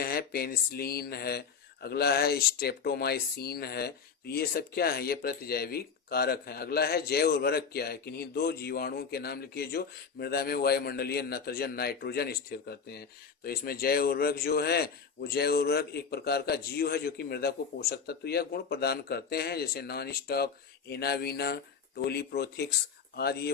है पेनिसिलिन है, अगला है स्ट्रेप्टोमाइसिन है, तो ये सब क्या है? ये प्रतिजैविक कारक हैं। अगला है जैव उर्वरक क्या है? किन्हीं दो जीवाणुओं के नाम लिखिए जो मृदा में वायुमंडलीय नाइट्रोजन स्थिर करते हैं। तो इसमें जैव उर्वरक जो है वो जैव उर्वरक एक प्रकार का जीव है जो कि मृदा को पोषक तत्व या गुण प्रदान करते हैं, जैसे नॉन स्टॉक, एनावीना, टोलीप्रोथिक्स आदि। ये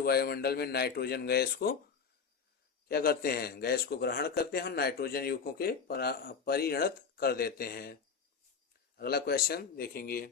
वायुमंडल में नाइट्रोजन गैस को क्या करते हैं? गैस को ग्रहण करते हैं और नाइट्रोजन युग्मों के परिणत कर देते हैं। अगला क्वेश्चन देखेंगे।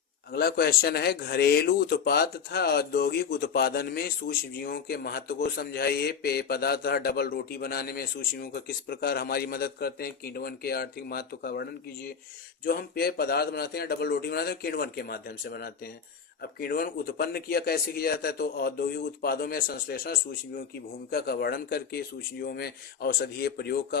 अगला क्वेश्चन है घरेलू उत्पाद तथा औद्योगिक उत्पादन में सूक्ष्मजीवों के महत्व को समझाइए। पेय पदार्थ तथा डबल रोटी बनाने में सूक्ष्मजीवों का किस प्रकार हमारी मदद करते हैं? किण्वन के आर्थिक महत्व का वर्णन कीजिए। जो हम पेय पदार्थ बनाते हैं, डबल रोटी बनाते हैं, किण्वन के माध्यम से बनाते हैं। अब किण्वन उत्पन्न किया कैसे किया जाता है? तो औद्योगिक उत्पादों में संश्लेषण सूक्ष्मजीवों की भूमिका का वर्णन करके, सूक्ष्मजीवों में औषधीय प्रयोग का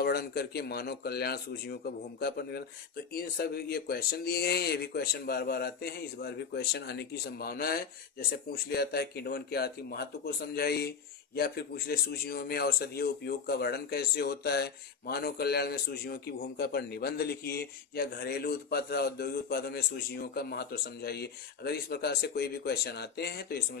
वर्णन करके, मानव कल्याण सूक्ष्मजीवों का भूमिका पर। तो इन सब ये क्वेश्चन दिए गए हैं, ये भी क्वेश्चन बार बार आते हैं, इस बार भी क्वेश्चन आने की संभावना है। जैसे पूछ लिया जाता है किण्वन के आर्थिक महत्व को समझाइए, या फिर पूछ ले सूक्ष्मजीवों में औषधीय उपयोग का वर्णन कैसे होता है, मानव कल्याण में सूक्ष्मजीवों की भूमिका पर निबंध लिखिए, या घरेलू उत्पाद तथा औद्योगिक उत्पादों में सूक्ष्मजीवों का महत्व समझाइए। अगर इस प्रकार से कोई भी क्वेश्चन आते हैं तो इसमें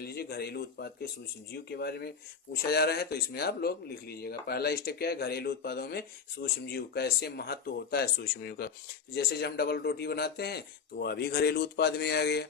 लीजिए घरेलू उत्पाद के सूक्ष्मजीव के बारे में पूछा जा रहा है, तो इसमें आप लोग लिख लीजिएगा। पहला स्टेप क्या है? घरेलू उत्पादों में सूक्ष्मजीव कैसे महत्व होता है सूक्ष्मजीव का। जैसे जब हम डबल रोटी बनाते हैं तो वह भी घरेलू उत्पाद में आ गया।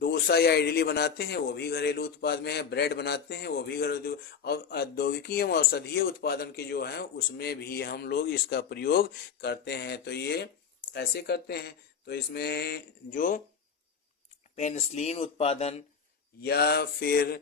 डोसा या इडली बनाते हैं वो भी घरेलू उत्पाद में है। ब्रेड बनाते हैं वो भी घरेलू। और औद्योगिकी एवं औषधीय उत्पादन के जो है उसमें भी हम लोग इसका प्रयोग करते हैं। तो ये कैसे करते हैं? तो इसमें जो पेनिसिलिन उत्पादन या फिर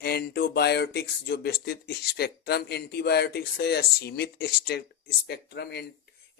एंटीबायोटिक्स, जो विस्तृत स्पेक्ट्रम एंटीबायोटिक्स है या सीमित स्पेक्ट्रम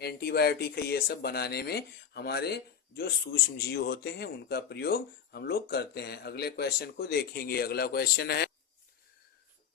एंटीबायोटिक है, ये सब बनाने में हमारे जो सूक्ष्म जीव होते हैं उनका प्रयोग हम लोग करते हैं। अगले क्वेश्चन को देखेंगे। अगला क्वेश्चन है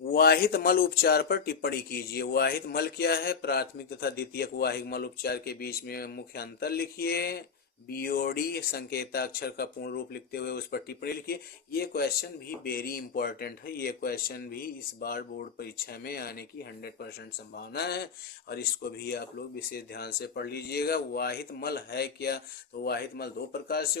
वाहित मल उपचार पर टिप्पणी कीजिए। वाहित मल क्या है? प्राथमिक तथा द्वितीयक वाहिक मल उपचार के बीच में मुख्य अंतर लिखिए। बीओडी संकेताक्षर का पूर्ण रूप लिखते हुए उस पर टिप्पणी लिखिए। ये क्वेश्चन भी वेरी इंपॉर्टेंट है, ये क्वेश्चन भी इस बार बोर्ड परीक्षा में आने की 100% संभावना है और इसको भी आप लोग विशेष ध्यान से पढ़ लीजिएगा। वाहित मल है क्या? तो वाहित मल दो प्रकार से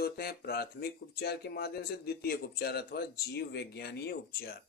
होते हैं, प्राथमिक उपचार के माध्यम से, द्वितीयक उपचार अथवा जीव विज्ञानीय उपचार।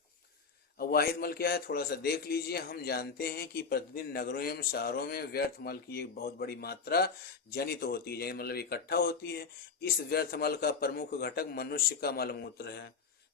अब वाहिद मल क्या है थोड़ा सा देख लीजिए। हम जानते हैं कि प्रतिदिन नगरों एवं शहरों में व्यर्थ मल की एक बहुत बड़ी मात्रा जनित होती है, मतलब इकट्ठा होती है। इस व्यर्थ मल का प्रमुख घटक मनुष्य का मलमूत्र है।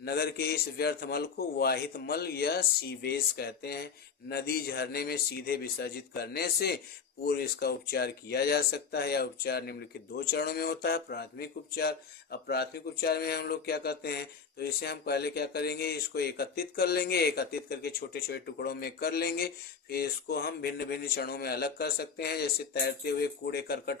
नगर के इस व्यर्थ मल को वाहित मल या सीवेज कहते हैं। नदी झरने में सीधे विसर्जित करने से पूर्व इसका उपचार किया जा सकता है। यह उपचार निम्नलिखित दो चरणों में होता है। प्राथमिक उपचार। अब प्राथमिक उपचार में हम लोग क्या करते हैं, तो इसे हम पहले क्या करेंगे, इसको एकत्रित कर लेंगे, एकत्रित करके छोटे छोटे टुकड़ों में कर लेंगे। फिर इसको हम भिन्न भिन्न चरणों में अलग कर सकते हैं। जैसे तैरते हुए कूड़े करकट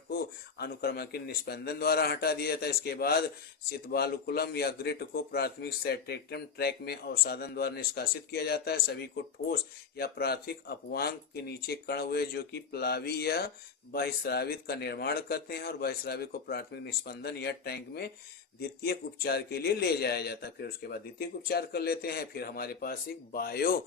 को अनुक्रमक निस्पंदन द्वारा हटा दिया जाता है। इसके बाद सितबालुकुलम या ग्रिट को प्राथमिक सेट्रेक्टम ट्रैक में अवसादन द्वारा निष्कासित किया जाता है। सभी को ठोस या प्राथमिक अपवांग के नीचे कण हुए जो कि प्लावी या बहिस्रावित का निर्माण करते हैं और बहिस्रावित को प्राथमिक निस्पंदन या टैंक में द्वितीयक उपचार के लिए ले जाया जाता है। फिर उसके बाद द्वितीयक उपचार कर लेते हैं। फिर हमारे पास एक बायो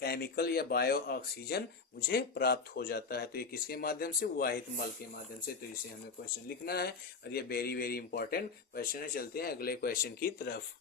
केमिकल या बायो ऑक्सीजन मुझे प्राप्त हो जाता है। तो ये किसके माध्यम से? वाहित मल के माध्यम से। तो इसे हमें क्वेश्चन लिखना है और ये वेरी वेरी इंपॉर्टेंट क्वेश्चन है। चलते हैं अगले क्वेश्चन की तरफ।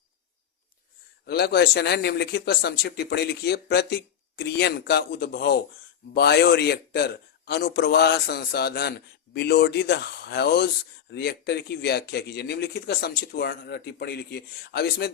अगला क्वेश्चन है, निम्नलिखित पर संक्षिप्त टिप्पणी लिखिए। प्रतिक्रियन का उद्भव, बायोरिएक्टर, अनुप्रवाह संसाधन, बिलोडिड हाउस रिएक्टर की व्याख्या कीजिए। निम्नलिखित का संक्षिप्त टिप्पणी लिखिए। अब इसमें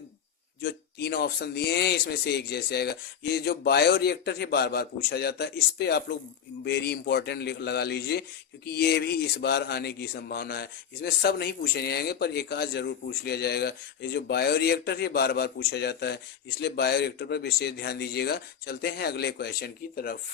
जो तीन ऑप्शन दिए हैं इसमें से एक जैसे आएगा। ये जो बायो रिएक्टर है बार बार पूछा जाता है, इस पे आप लोग वेरी इंपॉर्टेंट लगा लीजिए क्योंकि ये भी इस बार आने की संभावना है। इसमें सब नहीं पूछे नहीं आएंगे पर एक आध जरूर पूछ लिया जाएगा। ये जो बायो रिएक्टर है बार बार पूछा जाता है, इसलिए बायो रिएक्टर पर विशेष ध्यान दीजिएगा। चलते हैं अगले क्वेश्चन की तरफ।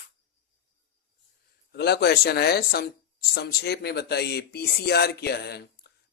अगला क्वेश्चन है, संक्षेप में बताइए पीसीआर क्या है,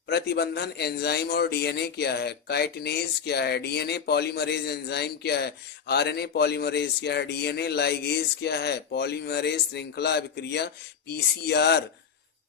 प्रतिबंधन एंजाइम और डीएनए क्या है, काइटिनेज क्या है, डीएनए पॉलीमरेज एंजाइम क्या है, आरएनए पॉलीमरेज क्या है, डीएनए लाइगेज क्या है, पॉलीमरेज श्रृंखला अभिक्रिया पीसीआर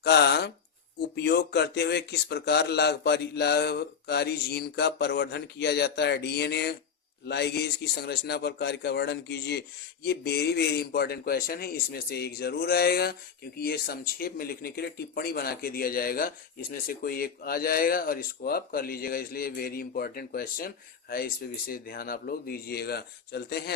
का उपयोग करते हुए किस प्रकार लाभकारी जीन का प्रवर्धन किया जाता है, डीएनए लाइगेज की संरचना पर कार्य का वर्णन कीजिए। ये वेरी वेरी इंपॉर्टेंट क्वेश्चन है, इसमें से एक जरूर आएगा क्योंकि ये संक्षेप में लिखने के लिए टिप्पणी बना के दिया जाएगा। इसमें से कोई एक आ जाएगा और इसको आप कर लीजिएगा, इसलिए वेरी इंपॉर्टेंट क्वेश्चन है, इस पे विशेष ध्यान आप लोग दीजिएगा। चलते हैं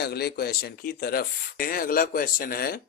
अगले क्वेश्चन की तरफ। अगला क्वेश्चन है,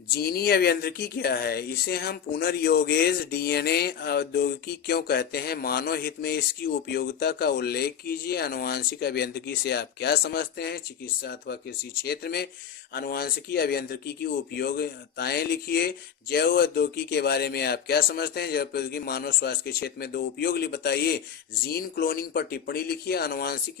जीनी अभियांत्रिकी क्या है, इसे हम पुनर्योगेज डीएनए औद्योगिकी क्यों कहते हैं, मानव हित में इसकी उपयोगिता का उल्लेख कीजिए। आनुवांशिक अभियांत्रिकी से आप क्या समझते हैं, चिकित्सा अथवा किसी क्षेत्र में आनुवांशिकी अभियांत्रिकी की उपयोगिताएं लिखिए। जैव औद्योगिकी के बारे में आप क्या समझते हैं, जैव औद्योगिकी मानव स्वास्थ्य के क्षेत्र में दो उपयोग बताइए। जीन क्लोनिंग पर टिप्पणी लिखिए। आनुवांशिक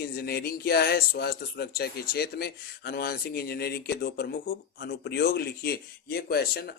इंजीनियरिंग क्या है, स्वास्थ्य सुरक्षा के क्षेत्र में आनुवांशिक इंजीनियरिंग के दो प्रमुख अनुप्रयोग लिखिए। ये क्वेश्चन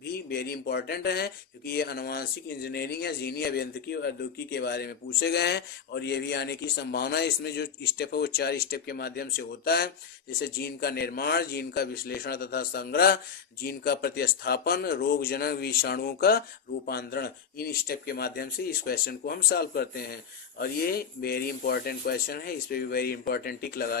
भी वेरी इंपॉर्टेंट है क्योंकि ये आनुवांशिक इंजीनियरिंग या जीनी अभियांत्रिकी और औद्योगिकी के बारे में पूछे गए हैं और ये भी आने की संभावना है। इसमें जो स्टेप है वो 4 स्टेप के माध्यम से होता है, जैसे जीन का निर्माण, जीन का विश्लेषण तथा संग्रह, जीन का प्रतिस्थापन, रोगजनक विषाणुओं का रूपांतरण। इन स्टेप के माध्यम से इस क्वेश्चन को हम सॉल्व करते हैं और ये वेरी इंपॉर्टेंट क्वेश्चन है, इस पे भी वेरी इंपॉर्टेंट टिक लगा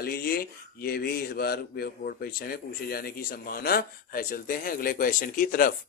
लीजिए। ये भी इस बार बोर्ड परीक्षा में पूछे जाने की संभावना है। चलते हैं अगले क्वेश्चन की तरफ।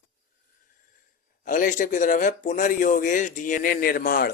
अगले स्टेप की तरफ है पुनर्योगेज डीएनए निर्माण।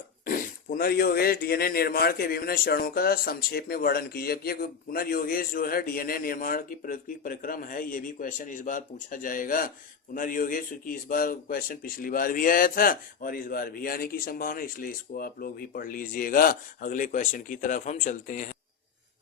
पुनर्योगेज डीएनए निर्माण के विभिन्न चरणों का संक्षेप में वर्णन कीजिए। ये पुनर्योगेज जो है डीएनए निर्माण की परिक्रम है, ये भी क्वेश्चन इस बार पूछा जाएगा। पुनर्योगेज क्योंकि इस बार क्वेश्चन पिछली बार भी आया था और इस बार भी आने की संभावना, इसलिए इसको आप लोग भी पढ़ लीजिएगा। अगले क्वेश्चन की तरफ हम चलते हैं।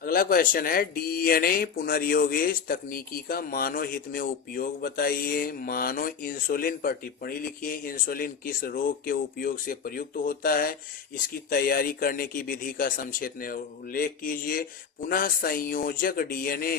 अगला क्वेश्चन है, डीएनए पुनर्योगेज तकनीकी का मानव हित में उपयोग बताइए। मानव इंसुलिन पर टिप्पणी लिखिए। इंसुलिन किस रोग के उपयोग से प्रयुक्त होता है, इसकी तैयारी करने की विधि का संक्षेप में उल्लेख कीजिए। पुनः संयोजक डीएनए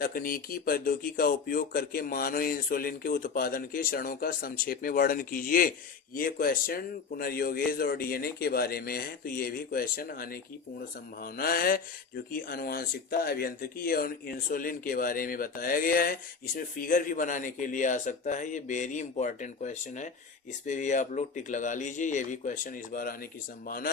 तकनीकी प्रौद्योगिकी का उपयोग करके मानव इंसुलिन के उत्पादन के चरणों का संक्षेप में वर्णन कीजिए। ये क्वेश्चन पुनर्योगेज और डीएनए के बारे में है, तो ये भी क्वेश्चन आने की पूर्ण संभावना है, जो कि आनुवंशिकता, अभियांत्रिकी और इंसुलिन के बारे में बताया गया है। इसमें फिगर भी बनाने के लिए आ सकता है। ये वेरी इंपॉर्टेंट क्वेश्चन है, इस पे भी आप लोग टिक लगा लीजिए। ये भी क्वेश्चन इस बार आने की संभावना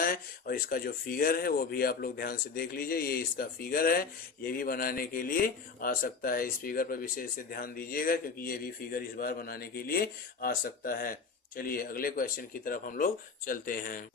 है, और इसका जो फिगर है वो भी आप लोग ध्यान से देख लीजिए। ये इसका फिगर है, ये भी बनाने के लिए आ सकता है। इस फिगर पर विशेष से ध्यान दीजिएगा, क्योंकि ये भी फिगर इस बार बनाने के लिए आ सकता है। चलिए अगले क्वेश्चन की तरफ हम लोग चलते हैं।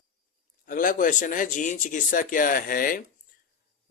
अगला क्वेश्चन है, जीन चिकित्सा क्या है?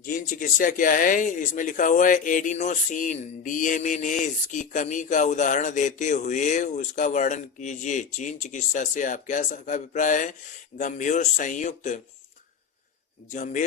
जीन चिकित्सा क्या है? इसमें लिखा हुआ है एडिनोसिन डीएमिनेज की कमी का उदाहरण देते हुए उसका वर्णन कीजिए। जीन चिकित्सा से आप क्या का अभिप्राय है? गंभीर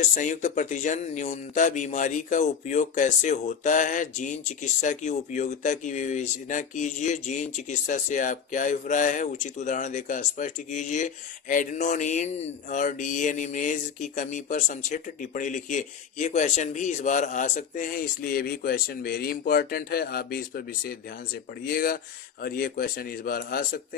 संयुक्त प्रतिजन न्यूनता बीमारी का उपयोग कैसे होता है? जीन चिकित्सा की उपयोगिता की विवेचना कीजिए। जीन चिकित्सा से आप क्या अभिप्राय है? उचित उदाहरण देकर स्पष्ट कीजिए। एडेनोसिन और डीएमिनेज की कमी पर संक्षिप्त टिप्पणी लिखिए। ये क्वेश्चन भी इस बार आ सकते हैं, इसलिए ये भी क्वेश्चन वेरी इंपॉर्टेंट है। आप भी इस पर विशेष ध्यान से पढ़िएगा, और ये क्वेश्चन इस बार आ सकते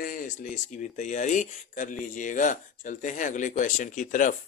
हैं, इसलिए इसकी भी तैयारी कर लीजिएगा। चलते हैं अगले क्वेश्चन की तरफ।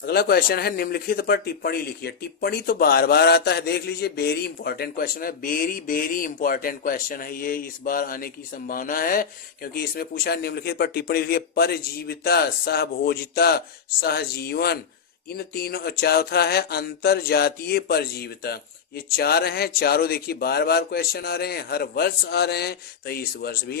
अगला क्वेश्चन है, निम्नलिखित पर टिप्पणी लिखिए। टिप्पणी तो बार बार आता है, देख लीजिए, वेरी इंपॉर्टेंट क्वेश्चन है, वेरी इंपॉर्टेंट क्वेश्चन है। ये इस बार आने की संभावना है, क्योंकि इसमें पूछा निम्नलिखित पर टिप्पणी लिखिए। परजीविता, सहभोजिता, सहजीवन, इन तीनों। चौथा है अंतर जातीय परजीविता। ये चार हैं, चारों देखिए बार बार क्वेश्चन आ रहे हैं, हर वर्ष आ रहे हैं, तो इस वर्ष भी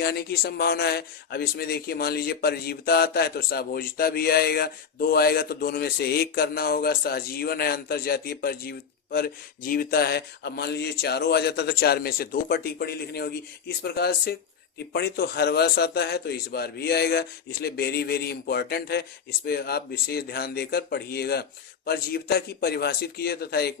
आने की संभावना है। अब इसमें देखिए, मान लीजिए परजीविता आता है तो सहभोजिता भी आएगा, दो आएगा तो दोनों में से एक करना होगा। सहजीवन है, अंतर जातीय पर जीविता है। अब मान लीजिए चारों आ जाता तो चार में से दो पर टिप्पणी लिखनी होगी। इस प्रकार से टिप्पणी तो हर वर्ष आता है, तो इस बार भी आएगा, इसलिए वेरी इंपॉर्टेंट है। इस पे आप विशेष ध्यान देकर पढ़िएगा। परजीविता की परिभाषित कीजिए तथा एक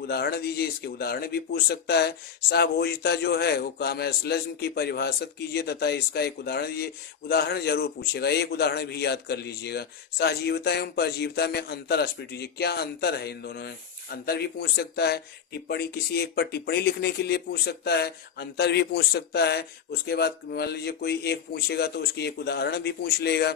उदाहरण दीजिए। इसके उदाहरण भी पूछ सकता है। सहभोजिता जो है वो कामेस्लज्म की परिभाषित कीजिए तथा इसका एक उदाहरण दीजिए। उदाहरण जरूर पूछेगा, एक उदाहरण भी याद कर लीजिएगा। सहजीविता एवं परजीविता में अंतर स्पष्ट कीजिए। क्या अंतर है इन दोनों में? अंतर भी पूछ सकता है। टिप्पणी, किसी एक पर टिप्पणी लिखने के लिए पूछ सकता है, अंतर भी पूछ सकता है। उसके बाद मान लीजिए कोई एक पूछेगा तो उसकी एक उदाहरण भी पूछ लेगा।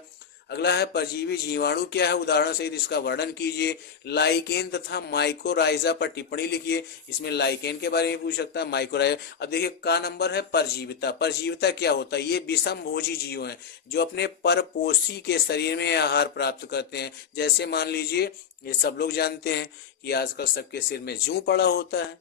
अगला है, परजीवी जीवाणु क्या है? उदाहरण सहित इसका वर्णन कीजिए। लाइकेन तथा माइकोराइजा पर टिप्पणी लिखिए। इसमें लाइकेन के बारे में पूछ सकता है, माइकोराइजा। अब देखिए का नंबर है परजीविता। परजीविता क्या होता है? ये विषम भोजी जीव हैं, जो अपने परपोषी के शरीर में आहार प्राप्त करते हैं। जैसे मान लीजिए, ये सब लोग जानते हैं कि आजकल सबके सिर में जूं पड़ा होता है।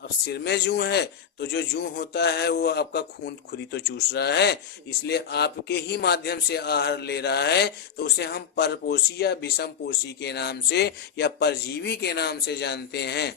अब सिर में जूं है तो जो जूं होता है वो आपका खून खुद ही तो चूस रहा है, इसलिए आपके ही माध्यम से आहार ले रहा है, तो उसे हम परपोषी या विषमपोषी के नाम से या परजीवी के नाम से जानते हैं।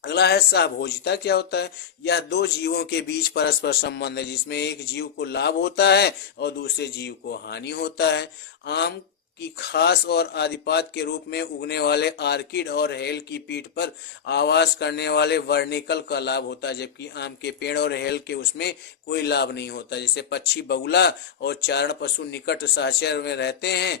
अगला है, सहभोजिता क्या होता है? यह दो जीवों के बीच परस्पर संबंध है, जिसमें एक जीव को लाभ होता है और दूसरे जीव को हानि होता है। आम की खास और आदिपात के रूप में उगने वाले आर्किड और हेल की पीठ पर आवास करने वाले वर्निकल का लाभ होता है, जबकि आम के पेड़ और हेल के उसमें कोई लाभ नहीं होता। जैसे पक्षी बगुला और चारण पशु निकट साहचर्य में रहते हैं,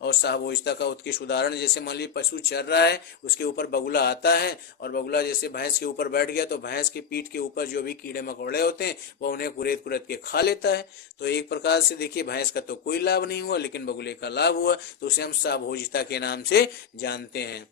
और सहभोजिता का उत्कृष्ट उदाहरण, जैसे मान लीजिए पशु चर रहा है, उसके ऊपर बगुला आता है, और बगुला जैसे भैंस के ऊपर बैठ गया तो भैंस की पीठ के ऊपर जो भी कीड़े मकोड़े होते हैं वह उन्हें कुरेद कुरेद के खा लेता है। तो एक प्रकार से देखिए, भैंस का तो कोई लाभ नहीं हुआ, लेकिन बगुले का लाभ हुआ, तो उसे हम सहभोजिता के नाम से जानते हैं।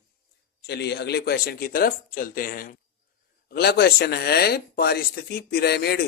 चलिए अगले क्वेश्चन की तरफ चलते हैं। अगला क्वेश्चन है, पारिस्थितिकी पिरामिड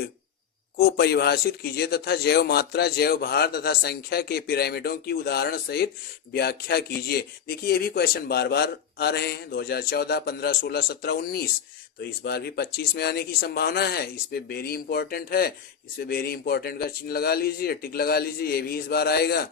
को परिभाषित कीजिए तथा जैव मात्रा, जैव भार तथा संख्या के पिरामिडों की उदाहरण सहित व्याख्या कीजिए। देखिए ये भी क्वेश्चन बार बार आ रहे हैं, 2014, 15, 16, 17, 19, तो इस बार भी 25 में आने की संभावना है। इस पे वेरी इंपॉर्टेंट है, इस पे वेरी इंपॉर्टेंट का चिन्ह लगा लीजिए, टिक लगा लीजिए, ये भी इस बार आएगा।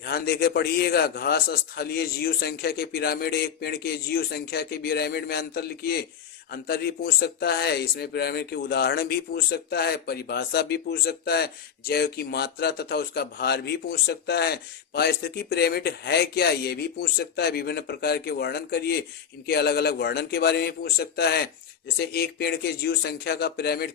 ध्यान देकर पढ़िएगा। घास स्थलीय जीव संख्या के पिरामिड, एक पेड़ के जीव संख्या के पिरामिड में अंतर लिखिए। अंतर भी पूछ सकता है, इसमें पिरामिड के उदाहरण भी पूछ सकता है, परिभाषा भी पूछ सकता है, जैव की मात्रा तथा उसका भार भी पूछ सकता है। पारिस्थितिकी पिरामिड है क्या, ये भी पूछ सकता है। विभिन्न प्रकार के वर्णन करिए, इनके अलग अलग वर्णन के बारे में पूछ सकता है। जैसे एक पेड़ के जीव संख्या का पिरामिड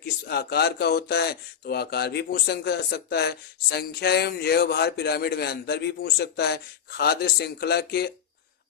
किस आकार का होता है, तो आकार भी पूछ सकता है। संख्या एवं जैव भार पिरामिड में अंतर भी पूछ सकता है। खाद्य श्रृंखला के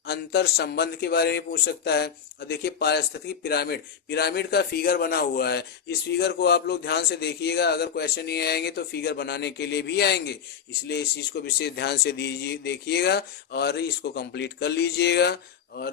अंतर संबंध के बारे में पूछ सकता है। और देखिए पारिस्थितिकी पिरामिड, पिरामिड का फिगर बना हुआ है, इस फिगर को आप लोग ध्यान से देखिएगा, अगर क्वेश्चन नहीं आएंगे तो फिगर बनाने के लिए भी आएंगे, इसलिए इस चीज़ को विशेष ध्यान से दीजिए, देखिएगा और इसको कंप्लीट कर लीजिएगा। और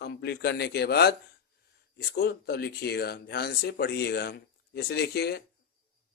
कंप्लीट करने के बाद इसको तब लिखिएगा, ध्यान से पढ़िएगा। जैसे देखिए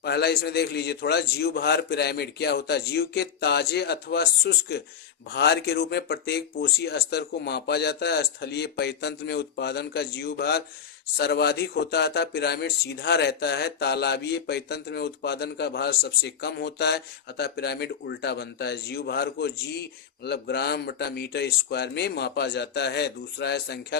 पहला इसमें देख लीजिए थोड़ा, जीव भार पिरामिड क्या होता है। जीव के ताजे अथवा शुष्क भार के रूप में प्रत्येक पोषी स्तर को मापा जाता है। स्थलीय परितंत्र में उत्पादन का जीव भार सर्वाधिक होता है, पिरामिड सीधा रहता है। तालाबीय परितंत्र में उत्पादन का भार सबसे कम होता है, अतः पिरामिड उल्टा बनता है। जीव भार को जी मतलब ग्राम बटा मीटर स्क्वायर में मापा जाता है। दूसरा है संख्या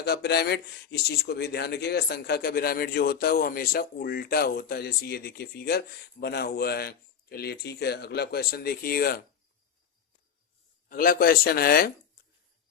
का पिरामिड, इस चीज को भी ध्यान रखिएगा, संख्या का पिरामिड जो होता है वो हमेशा उल्टा होता है, जैसे ये देखिए फिगर बना हुआ है। चलिए ठीक है, अगला क्वेश्चन देखिएगा। अगला क्वेश्चन है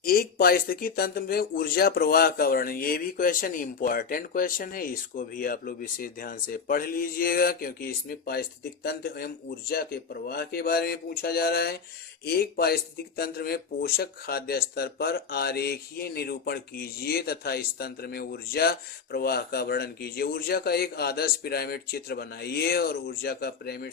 एक पारिस्थितिकी तंत्र में ऊर्जा प्रवाह का वर्णन। ये भी क्वेश्चन इंपॉर्टेंट क्वेश्चन है, इसको भी आप लोग विशेष ध्यान से पढ़ लीजिएगा, क्योंकि इसमें पारिस्थितिक तंत्र एवं ऊर्जा के प्रवाह के बारे में पूछा जा रहा है। एक पारिस्थितिक तंत्र में पोषक खाद्य स्तर पर आरेखीय निरूपण कीजिए तथा इस तंत्र में ऊर्जा प्रवाह का वर्णन कीजिए। ऊर्जा का एक आदर्श पिरामिड चित्र बनाइए और ऊर्जा का पिरामिड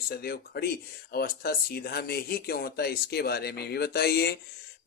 सदैव खड़ी अवस्था सीधा में ही क्यों होता है इसके बारे में भी बताइए।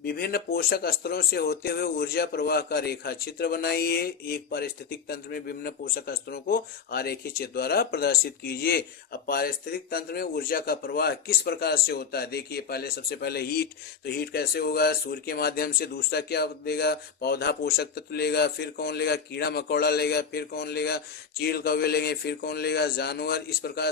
विभिन्न पोषक स्तरों से होते हुए ऊर्जा प्रवाह का रेखा चित्र बनाइए। एक पारिस्थितिक तंत्र में विभिन्न पोषक स्तरों को आरेखित चित्र द्वारा प्रदर्शित कीजिए। अब पारिस्थितिक तंत्र में ऊर्जा का प्रवाह किस प्रकार से होता है, देखिए पहले सबसे पहले हीट, तो हीट कैसे होगा, सूर्य के माध्यम से। दूसरा क्या देगा, पौधा पोषक तत्व लेगा, फिर कौन लेगा, कीड़ा मकोड़ा लेगा, फिर कौन लेगा, चील कौवे लेंगे, फिर कौन लेगा, जानवर। इस प्रकार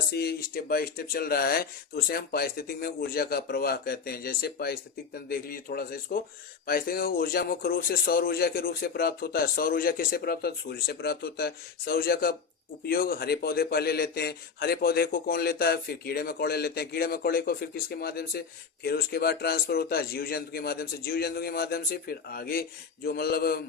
से स्टेप बाय स्टेप चल रहा है, तो उसे हम पारिस्थितिक में ऊर्जा का प्रवाह कहते हैं। जैसे पारिस्थितिक तंत्र देख लीजिए थोड़ा सा, इसको पारिस्थितिक ऊर्जा मुख्य रूप से सौर ऊर्जा के रूप से प्राप्त होता है। सौर ऊर्जा किससे प्राप्त होता है, सूर्य से प्राप्त होता है। सौर ऊर्जा का उपयोग हरे पौधे पहले लेते हैं, हरे पौधे को कौन लेता है, फिर कीड़े मकोड़े लेते हैं, कीड़े मकोड़े को फिर किसके माध्यम से, फिर उसके बाद ट्रांसफर होता है जीव जंतु के माध्यम से, जीव जंतु के माध्यम से फिर आगे जो मतलब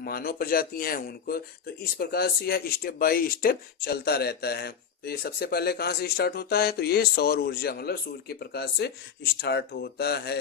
मानव प्रजाति हैं उनको। तो इस प्रकार से यह स्टेप बाय स्टेप चलता रहता है। तो ये सबसे पहले कहाँ से स्टार्ट होता है, तो ये सौर ऊर्जा मतलब सूर्य के प्रकाश से स्टार्ट होता है।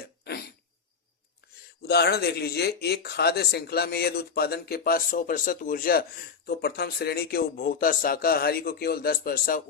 उदाहरण देख लीजिए, एक खाद्य श्रृंखला में यदि उत्पादन के पास 100% ऊर्जा, तो प्रथम श्रेणी के उपभोक्ता शाकाहारी को केवल 10%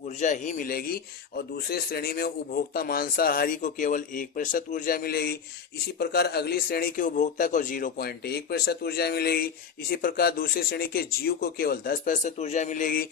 ऊर्जा ही मिलेगी और दूसरी श्रेणी में उपभोक्ता मांसाहारी को केवल 1% ऊर्जा मिलेगी। इसी प्रकार अगली श्रेणी के उपभोक्ता को 0.1% ऊर्जा मिलेगी। इसी प्रकार दूसरी श्रेणी के जीव को केवल 10% ऊर्जा मिलेगी।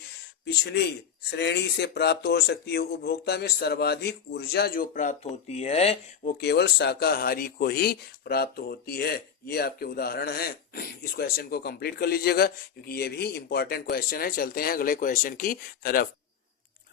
पिछली श्रेणी से प्राप्त हो सकती है। उपभोक्ता में सर्वाधिक ऊर्जा जो प्राप्त होती है वो केवल शाकाहारी को ही प्राप्त होती है। ये आपके उदाहरण हैं। इस क्वेश्चन को कंप्लीट कर लीजिएगा, क्योंकि ये भी इंपॉर्टेंट क्वेश्चन है। चलते हैं अगले क्वेश्चन की तरफ।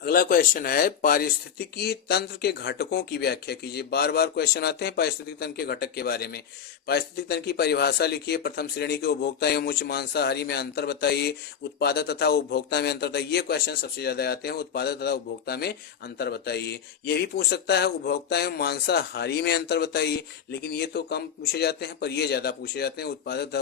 अगला क्वेश्चन है पारिस्थितिकी तंत्र के घटकों की व्याख्या कीजिए। बार बार क्वेश्चन आते हैं पारिस्थितिकी तंत्र के घटक के बारे में। पारिस्थितिकी तंत्र की परिभाषा लिखिए। प्रथम श्रेणी के उपभोक्ता एवं उच्च मांसाहारी में अंतर बताइए। उत्पादक तथा उपभोक्ता में अंतर बताइए। ये क्वेश्चन सबसे ज्यादा आते हैं, उत्पादक तथा उपभोक्ता में अंतर बताइए। ये भी पूछ सकता है उपभोक्ता एवं मांसाहारी में अंतर बताइए, लेकिन ये तो कम पूछे जाते हैं, पर ये ज्यादा पूछे जाते हैं, उत्पादक तथा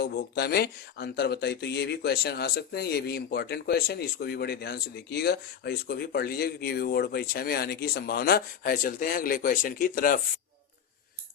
उपभोक्ता में अंतर बताइए। तो ये भी क्वेश्चन आ सकते हैं, ये भी इंपॉर्टेंट क्वेश्चन, इसको भी बड़े ध्यान से देखिएगा और इसको भी पढ़ लीजिए, क्योंकि बोर्ड परीक्षा में आने की संभावना है। चलते हैं अगले क्वेश्चन की तरफ।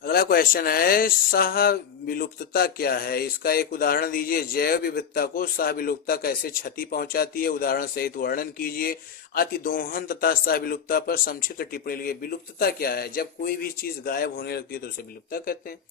अगला क्वेश्चन है सह विलुप्तता क्या है, इसका एक उदाहरण दीजिए। जैव विविधता को सह विलुप्तता कैसे क्षति पहुंचाती है, उदाहरण सहित वर्णन कीजिए। अतिदोहन तथा सह विलुप्तता पर संक्षिप्त टिप्पणी लिखिए। विलुप्तता क्या है, जब कोई भी चीज गायब होने लगती है तो उसे विलुप्तता कहते हैं।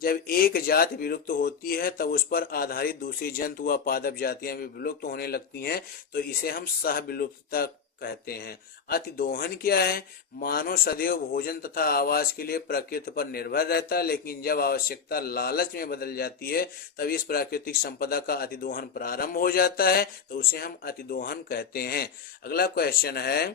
जब एक जाति विलुप्त होती है तब उस पर आधारित दूसरी जंतु व पादप जातियां भी विलुप्त होने लगती हैं, तो इसे हम सह विलुप्तता कहते हैं। अतिदोहन क्या है, मानव सदैव भोजन तथा आवास के लिए प्रकृति पर निर्भर रहता है, लेकिन जब आवश्यकता लालच में बदल जाती है तब इस प्राकृतिक संपदा का अतिदोहन प्रारंभ हो जाता है, तो उसे हम अतिदोहन कहते हैं। अगला क्वेश्चन है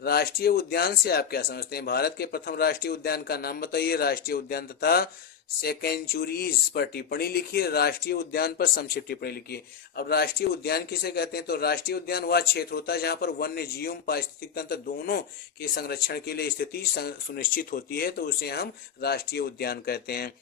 राष्ट्रीय उद्यान से आप क्या समझते हैं। भारत के प्रथम राष्ट्रीय उद्यान का नाम बताइए। राष्ट्रीय उद्यान तथा सेकेंचुरीज पर टिप्पणी लिखिए। राष्ट्रीय उद्यान पर संक्षिप्त टिप्पणी लिखिए। अब राष्ट्रीय उद्यान किसे कहते हैं, तो राष्ट्रीय उद्यान वह क्षेत्र होता है जहां पर वन्य जीव पारिस्थितिक तंत्र दोनों के संरक्षण के लिए स्थिति सुनिश्चित होती है, तो उसे हम राष्ट्रीय उद्यान कहते हैं।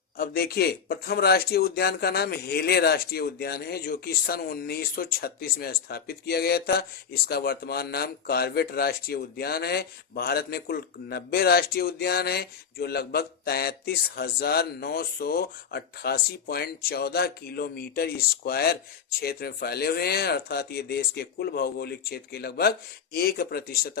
अब देखिए, प्रथम राष्ट्रीय उद्यान का नाम हेले राष्ट्रीय उद्यान है, जो कि सन 1936 में स्थापित किया गया था। इसका वर्तमान नाम कॉर्बेट राष्ट्रीय उद्यान है। भारत में कुल 90 राष्ट्रीय उद्यान हैं, जो लगभग 33,988.14 किलोमीटर स्क्वायर क्षेत्र में फैले हुए हैं, अर्थात ये देश के कुल भौगोलिक क्षेत्र के लगभग 1%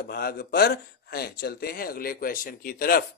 भाग पर हैं। चलते हैं अगले क्वेश्चन की तरफ।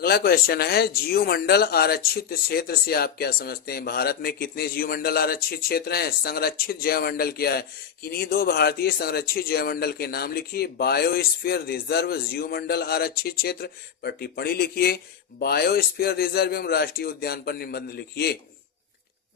अगला क्वेश्चन है, जीवमंडल आरक्षित क्षेत्र से आप क्या समझते हैं? भारत में कितने जीवमंडल आरक्षित क्षेत्र हैं? संरक्षित जैवमंडल क्या है? किन्हीं दो भारतीय संरक्षित जैवमंडल के नाम लिखिए। बायोस्फीयर रिजर्व जीवमंडल आरक्षित क्षेत्र पर टिप्पणी लिखिए। बायोस्फीयर रिजर्व एवं राष्ट्रीय उद्यान पर निबंध लिखिए।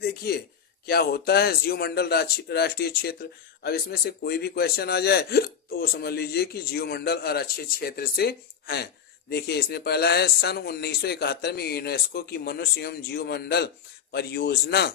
देखिए क्या होता है जीवमंडल राष्ट्रीय क्षेत्र। अब इसमें से कोई भी क्वेश्चन आ जाए तो वो समझ लीजिए कि जीवमंडल आरक्षित क्षेत्र से हैं। देखिए इसमें पहला है, सन 1971 में यूनेस्को की मनुष्य एवं जीवमंडल परियोजना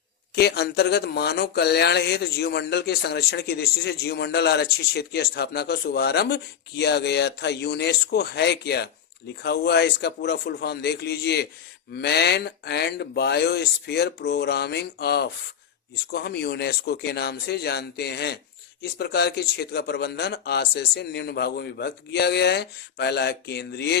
के अंतर्गत मानव कल्याण हेतु जीवमंडल के संरक्षण की दृष्टि से जीवमंडल आरक्षित क्षेत्र की स्थापना का शुभारंभ किया गया था। यूनेस्को है क्या? लिखा हुआ है, इसका पूरा फुल फॉर्म देख लीजिए, man and biosphere programming of, इसको हम यूनेस्को के नाम से जानते हैं। इस प्रकार के क्षेत्र का प्रबंधन आशय से निम्न भागों में विभक्त किया गया है। पहला है केंद्रीय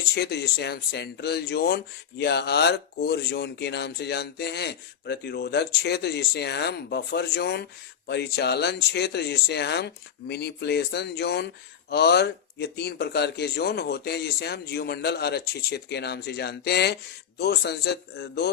क्षेत्र, जिसे हम सेंट्रल जोन या आर कोर जोन के नाम से जानते हैं। प्रतिरोधक क्षेत्र, जिसे हम बफर जोन। परिचालन क्षेत्र, जिसे हम मैनिपुलेशन जोन। और ये 3 प्रकार के जोन होते हैं जिसे हम जीवमंडल आरक्षित क्षेत्र के नाम से जानते हैं। दो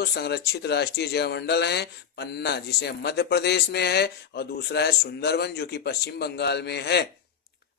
संरक्षित राष्ट्रीय जैवमंडल हैं, पन्ना जिसे मध्य प्रदेश में है और दूसरा है सुंदरवन जो कि पश्चिम बंगाल में है।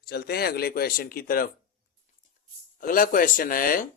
चलते हैं अगले क्वेश्चन की तरफ। अगला क्वेश्चन है,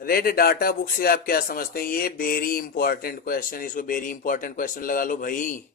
रेड डाटा बुक से आप क्या समझते हैं? ये वेरी इंपॉर्टेंट क्वेश्चन, इसको वेरी इंपॉर्टेंट क्वेश्चन लगा लो भाई,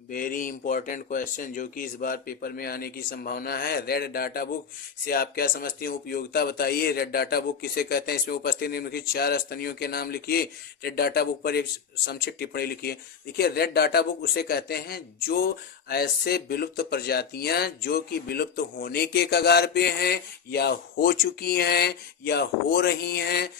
वेरी इंपॉर्टेंट क्वेश्चन जो कि इस बार पेपर में आने की संभावना है। रेड डाटा बुक से आप क्या समझते हैं? उपयोगिता बताइए। रेड डाटा बुक किसे कहते हैं? इसमें उपस्थित निम्नलिखित 4 स्तनियों के नाम लिखिए। रेड डाटा बुक पर एक संक्षिप्त टिप्पणी लिखिए। देखिए रेड डाटा बुक उसे कहते हैं जो ऐसे विलुप्त प्रजातियां जो कि विलुप्त होने के कगार पे हैं या हो चुकी हैं या हो रही हैं,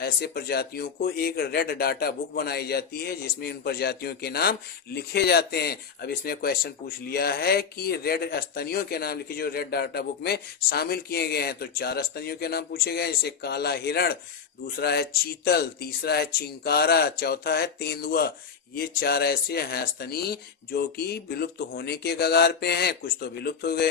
ऐसे प्रजातियों को एक रेड डाटा बुक बनाई जाती है जिसमें उन प्रजातियों के नाम लिखे जाते हैं। अब इसमें क्वेश्चन पूछ लिया है कि रेड स्तनियों के नाम लिखिए जो रेड डाटा बुक में शामिल किए गए हैं। तो 4 स्तनियों के नाम पूछे गए, जैसे काला हिरण, दूसरा है चीतल, तीसरा है चिंकारा, चौथा है तेंदुआ। ये 4 ऐसे हैं स्तनी जो कि विलुप्त होने के कगार पे हैं। कुछ तो विलुप्त हो गए,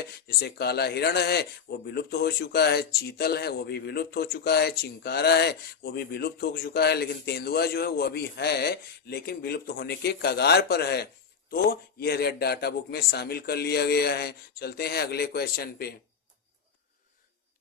जैसे काला हिरण है वो विलुप्त हो चुका है, चीतल है वो भी विलुप्त हो चुका है, चिंकारा है वो भी विलुप्त हो चुका है, लेकिन तेंदुआ जो है वो अभी है लेकिन विलुप्त होने के कगार पर है। तो यह रेड डाटा बुक में शामिल कर लिया गया है। चलते हैं अगले क्वेश्चन पे।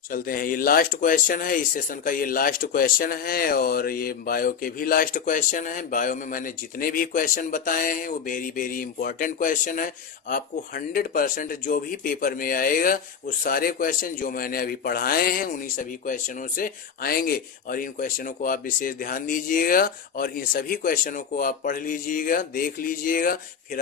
चलते हैं, ये लास्ट क्वेश्चन है इस सेशन का, ये लास्ट क्वेश्चन है और ये बायो के भी लास्ट क्वेश्चन है। बायो में मैंने जितने भी क्वेश्चन बताए हैं वो वेरी वेरी इंपॉर्टेंट क्वेश्चन है। आपको 100% जो भी पेपर में आएगा वो सारे क्वेश्चन जो मैंने अभी पढ़ाए हैं उन्हीं सभी क्वेश्चनों से आएंगे और इन क्वेश्चनों को आप विशेष ध्यान दीजिएगा और इन सभी क्वेश्चनों को आप पढ़ लीजिएगा, देख लीजिएगा, फिर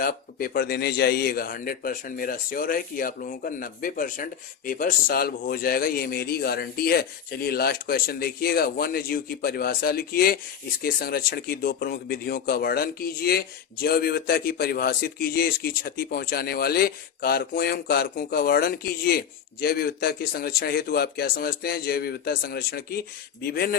आप पेपर देने जाइएगा। 100% मेरा श्योर है कि आप लोगों का 90% पेपर सॉल्व हो जाएगा, ये मेरी गारंटी है। चलिए लास्ट क्वेश्चन देखिएगा। वन्य जीव की परिभाषा लिखिए, इसके संरक्षण की 2 प्रमुख विधियों का वर्णन कीजिए, जैव विविधता की परिभाषित कीजिए, इसकी क्षति पहुंचाने वाले कारकों एवं कारकों का वर्णन कीजिए। जैव विविधता के संरक्षण हेतु आप क्या समझते हैं? जैव विविधता संरक्षण की विभिन्न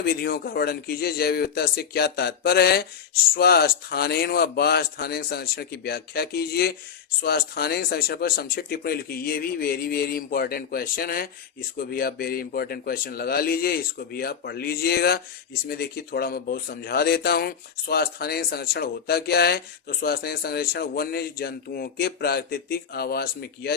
विधियों का वर्णन कीजिए। जैव विविधता से क्या तात्पर्य है? स्वस्थानीय व बाह्यस्थानीय संरक्षण की व्याख्या कीजिए। स्वस्थानीय संरक्षण पर संक्षिप्त टिप्पणी लिखिए। ये भी वेरी वेरी इंपॉर्टेंट क्वेश्चन है, इसको भी आप वेरी इंपॉर्टेंट क्वेश्चन लगा लीजिए, इसको भी आप पढ़ लीजिएगा। इसमें देखिए थोड़ा मैं बहुत समझा देता हूँ। स्वस्थानीय संरक्षण होता क्या है? तो स्वस्थानीय संरक्षण वन्य जंतुओं के प्राकृतिक आवास में किया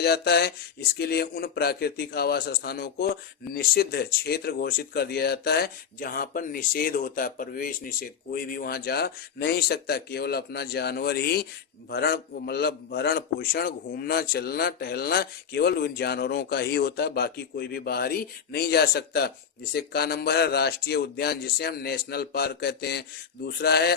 जाता है। इसके लिए उन प्राकृतिक आवास स्थानों को निषिद्ध क्षेत्र घोषित कर दिया जाता है जहाँ पर निषेध होता है, प्रवेश निषेध, कोई भी वहाँ जा नहीं सकता। केवल अपना जानवर ही भरण पोषण, घूमना चलना टहलना केवल उन जानवरों का ही होता है, बाकी कोई भी बाहरी नहीं जा सकता। जिसे का नंबर है राष्ट्रीय उद्यान, जिसे हम नेशनल पार्क कहते हैं। दूसरा है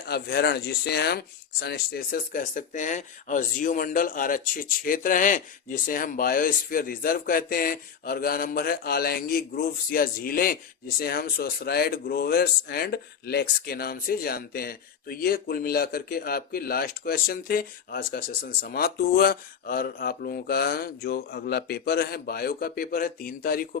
अभ्यारण्य, जिसे हम सनस्टेशस कह सकते हैं। और जीवमंडल आरक्षित क्षेत्र हैं, जिसे हम बायोस्फीयर रिजर्व कहते हैं। और का नंबर है अलैंगिक ग्रुव्स या झीलें, जिसे हम सोसराइड ग्रोवर्स एंड लेक्स के नाम से जानते हैं। तो ये कुल मिलाकर के आपके लास्ट क्वेश्चन थे। आज का सेशन समाप्त हुआ और आप लोगों का जो अगला पेपर है, बायो का पेपर है, 3 तारीख को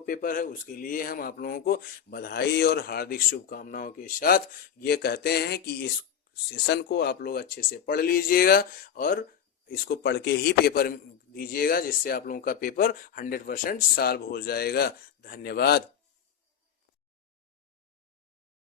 पेपर है, उसके लिए हम आप लोगों को बधाई और हार्दिक शुभकामनाओं के साथ ये कहते हैं कि इस सेशन को आप लोग अच्छे से पढ़ लीजिएगा और इसको पढ़ के ही पेपर दीजिएगा, जिससे आप लोगों का पेपर 100% सॉल्व हो जाएगा। धन्यवाद।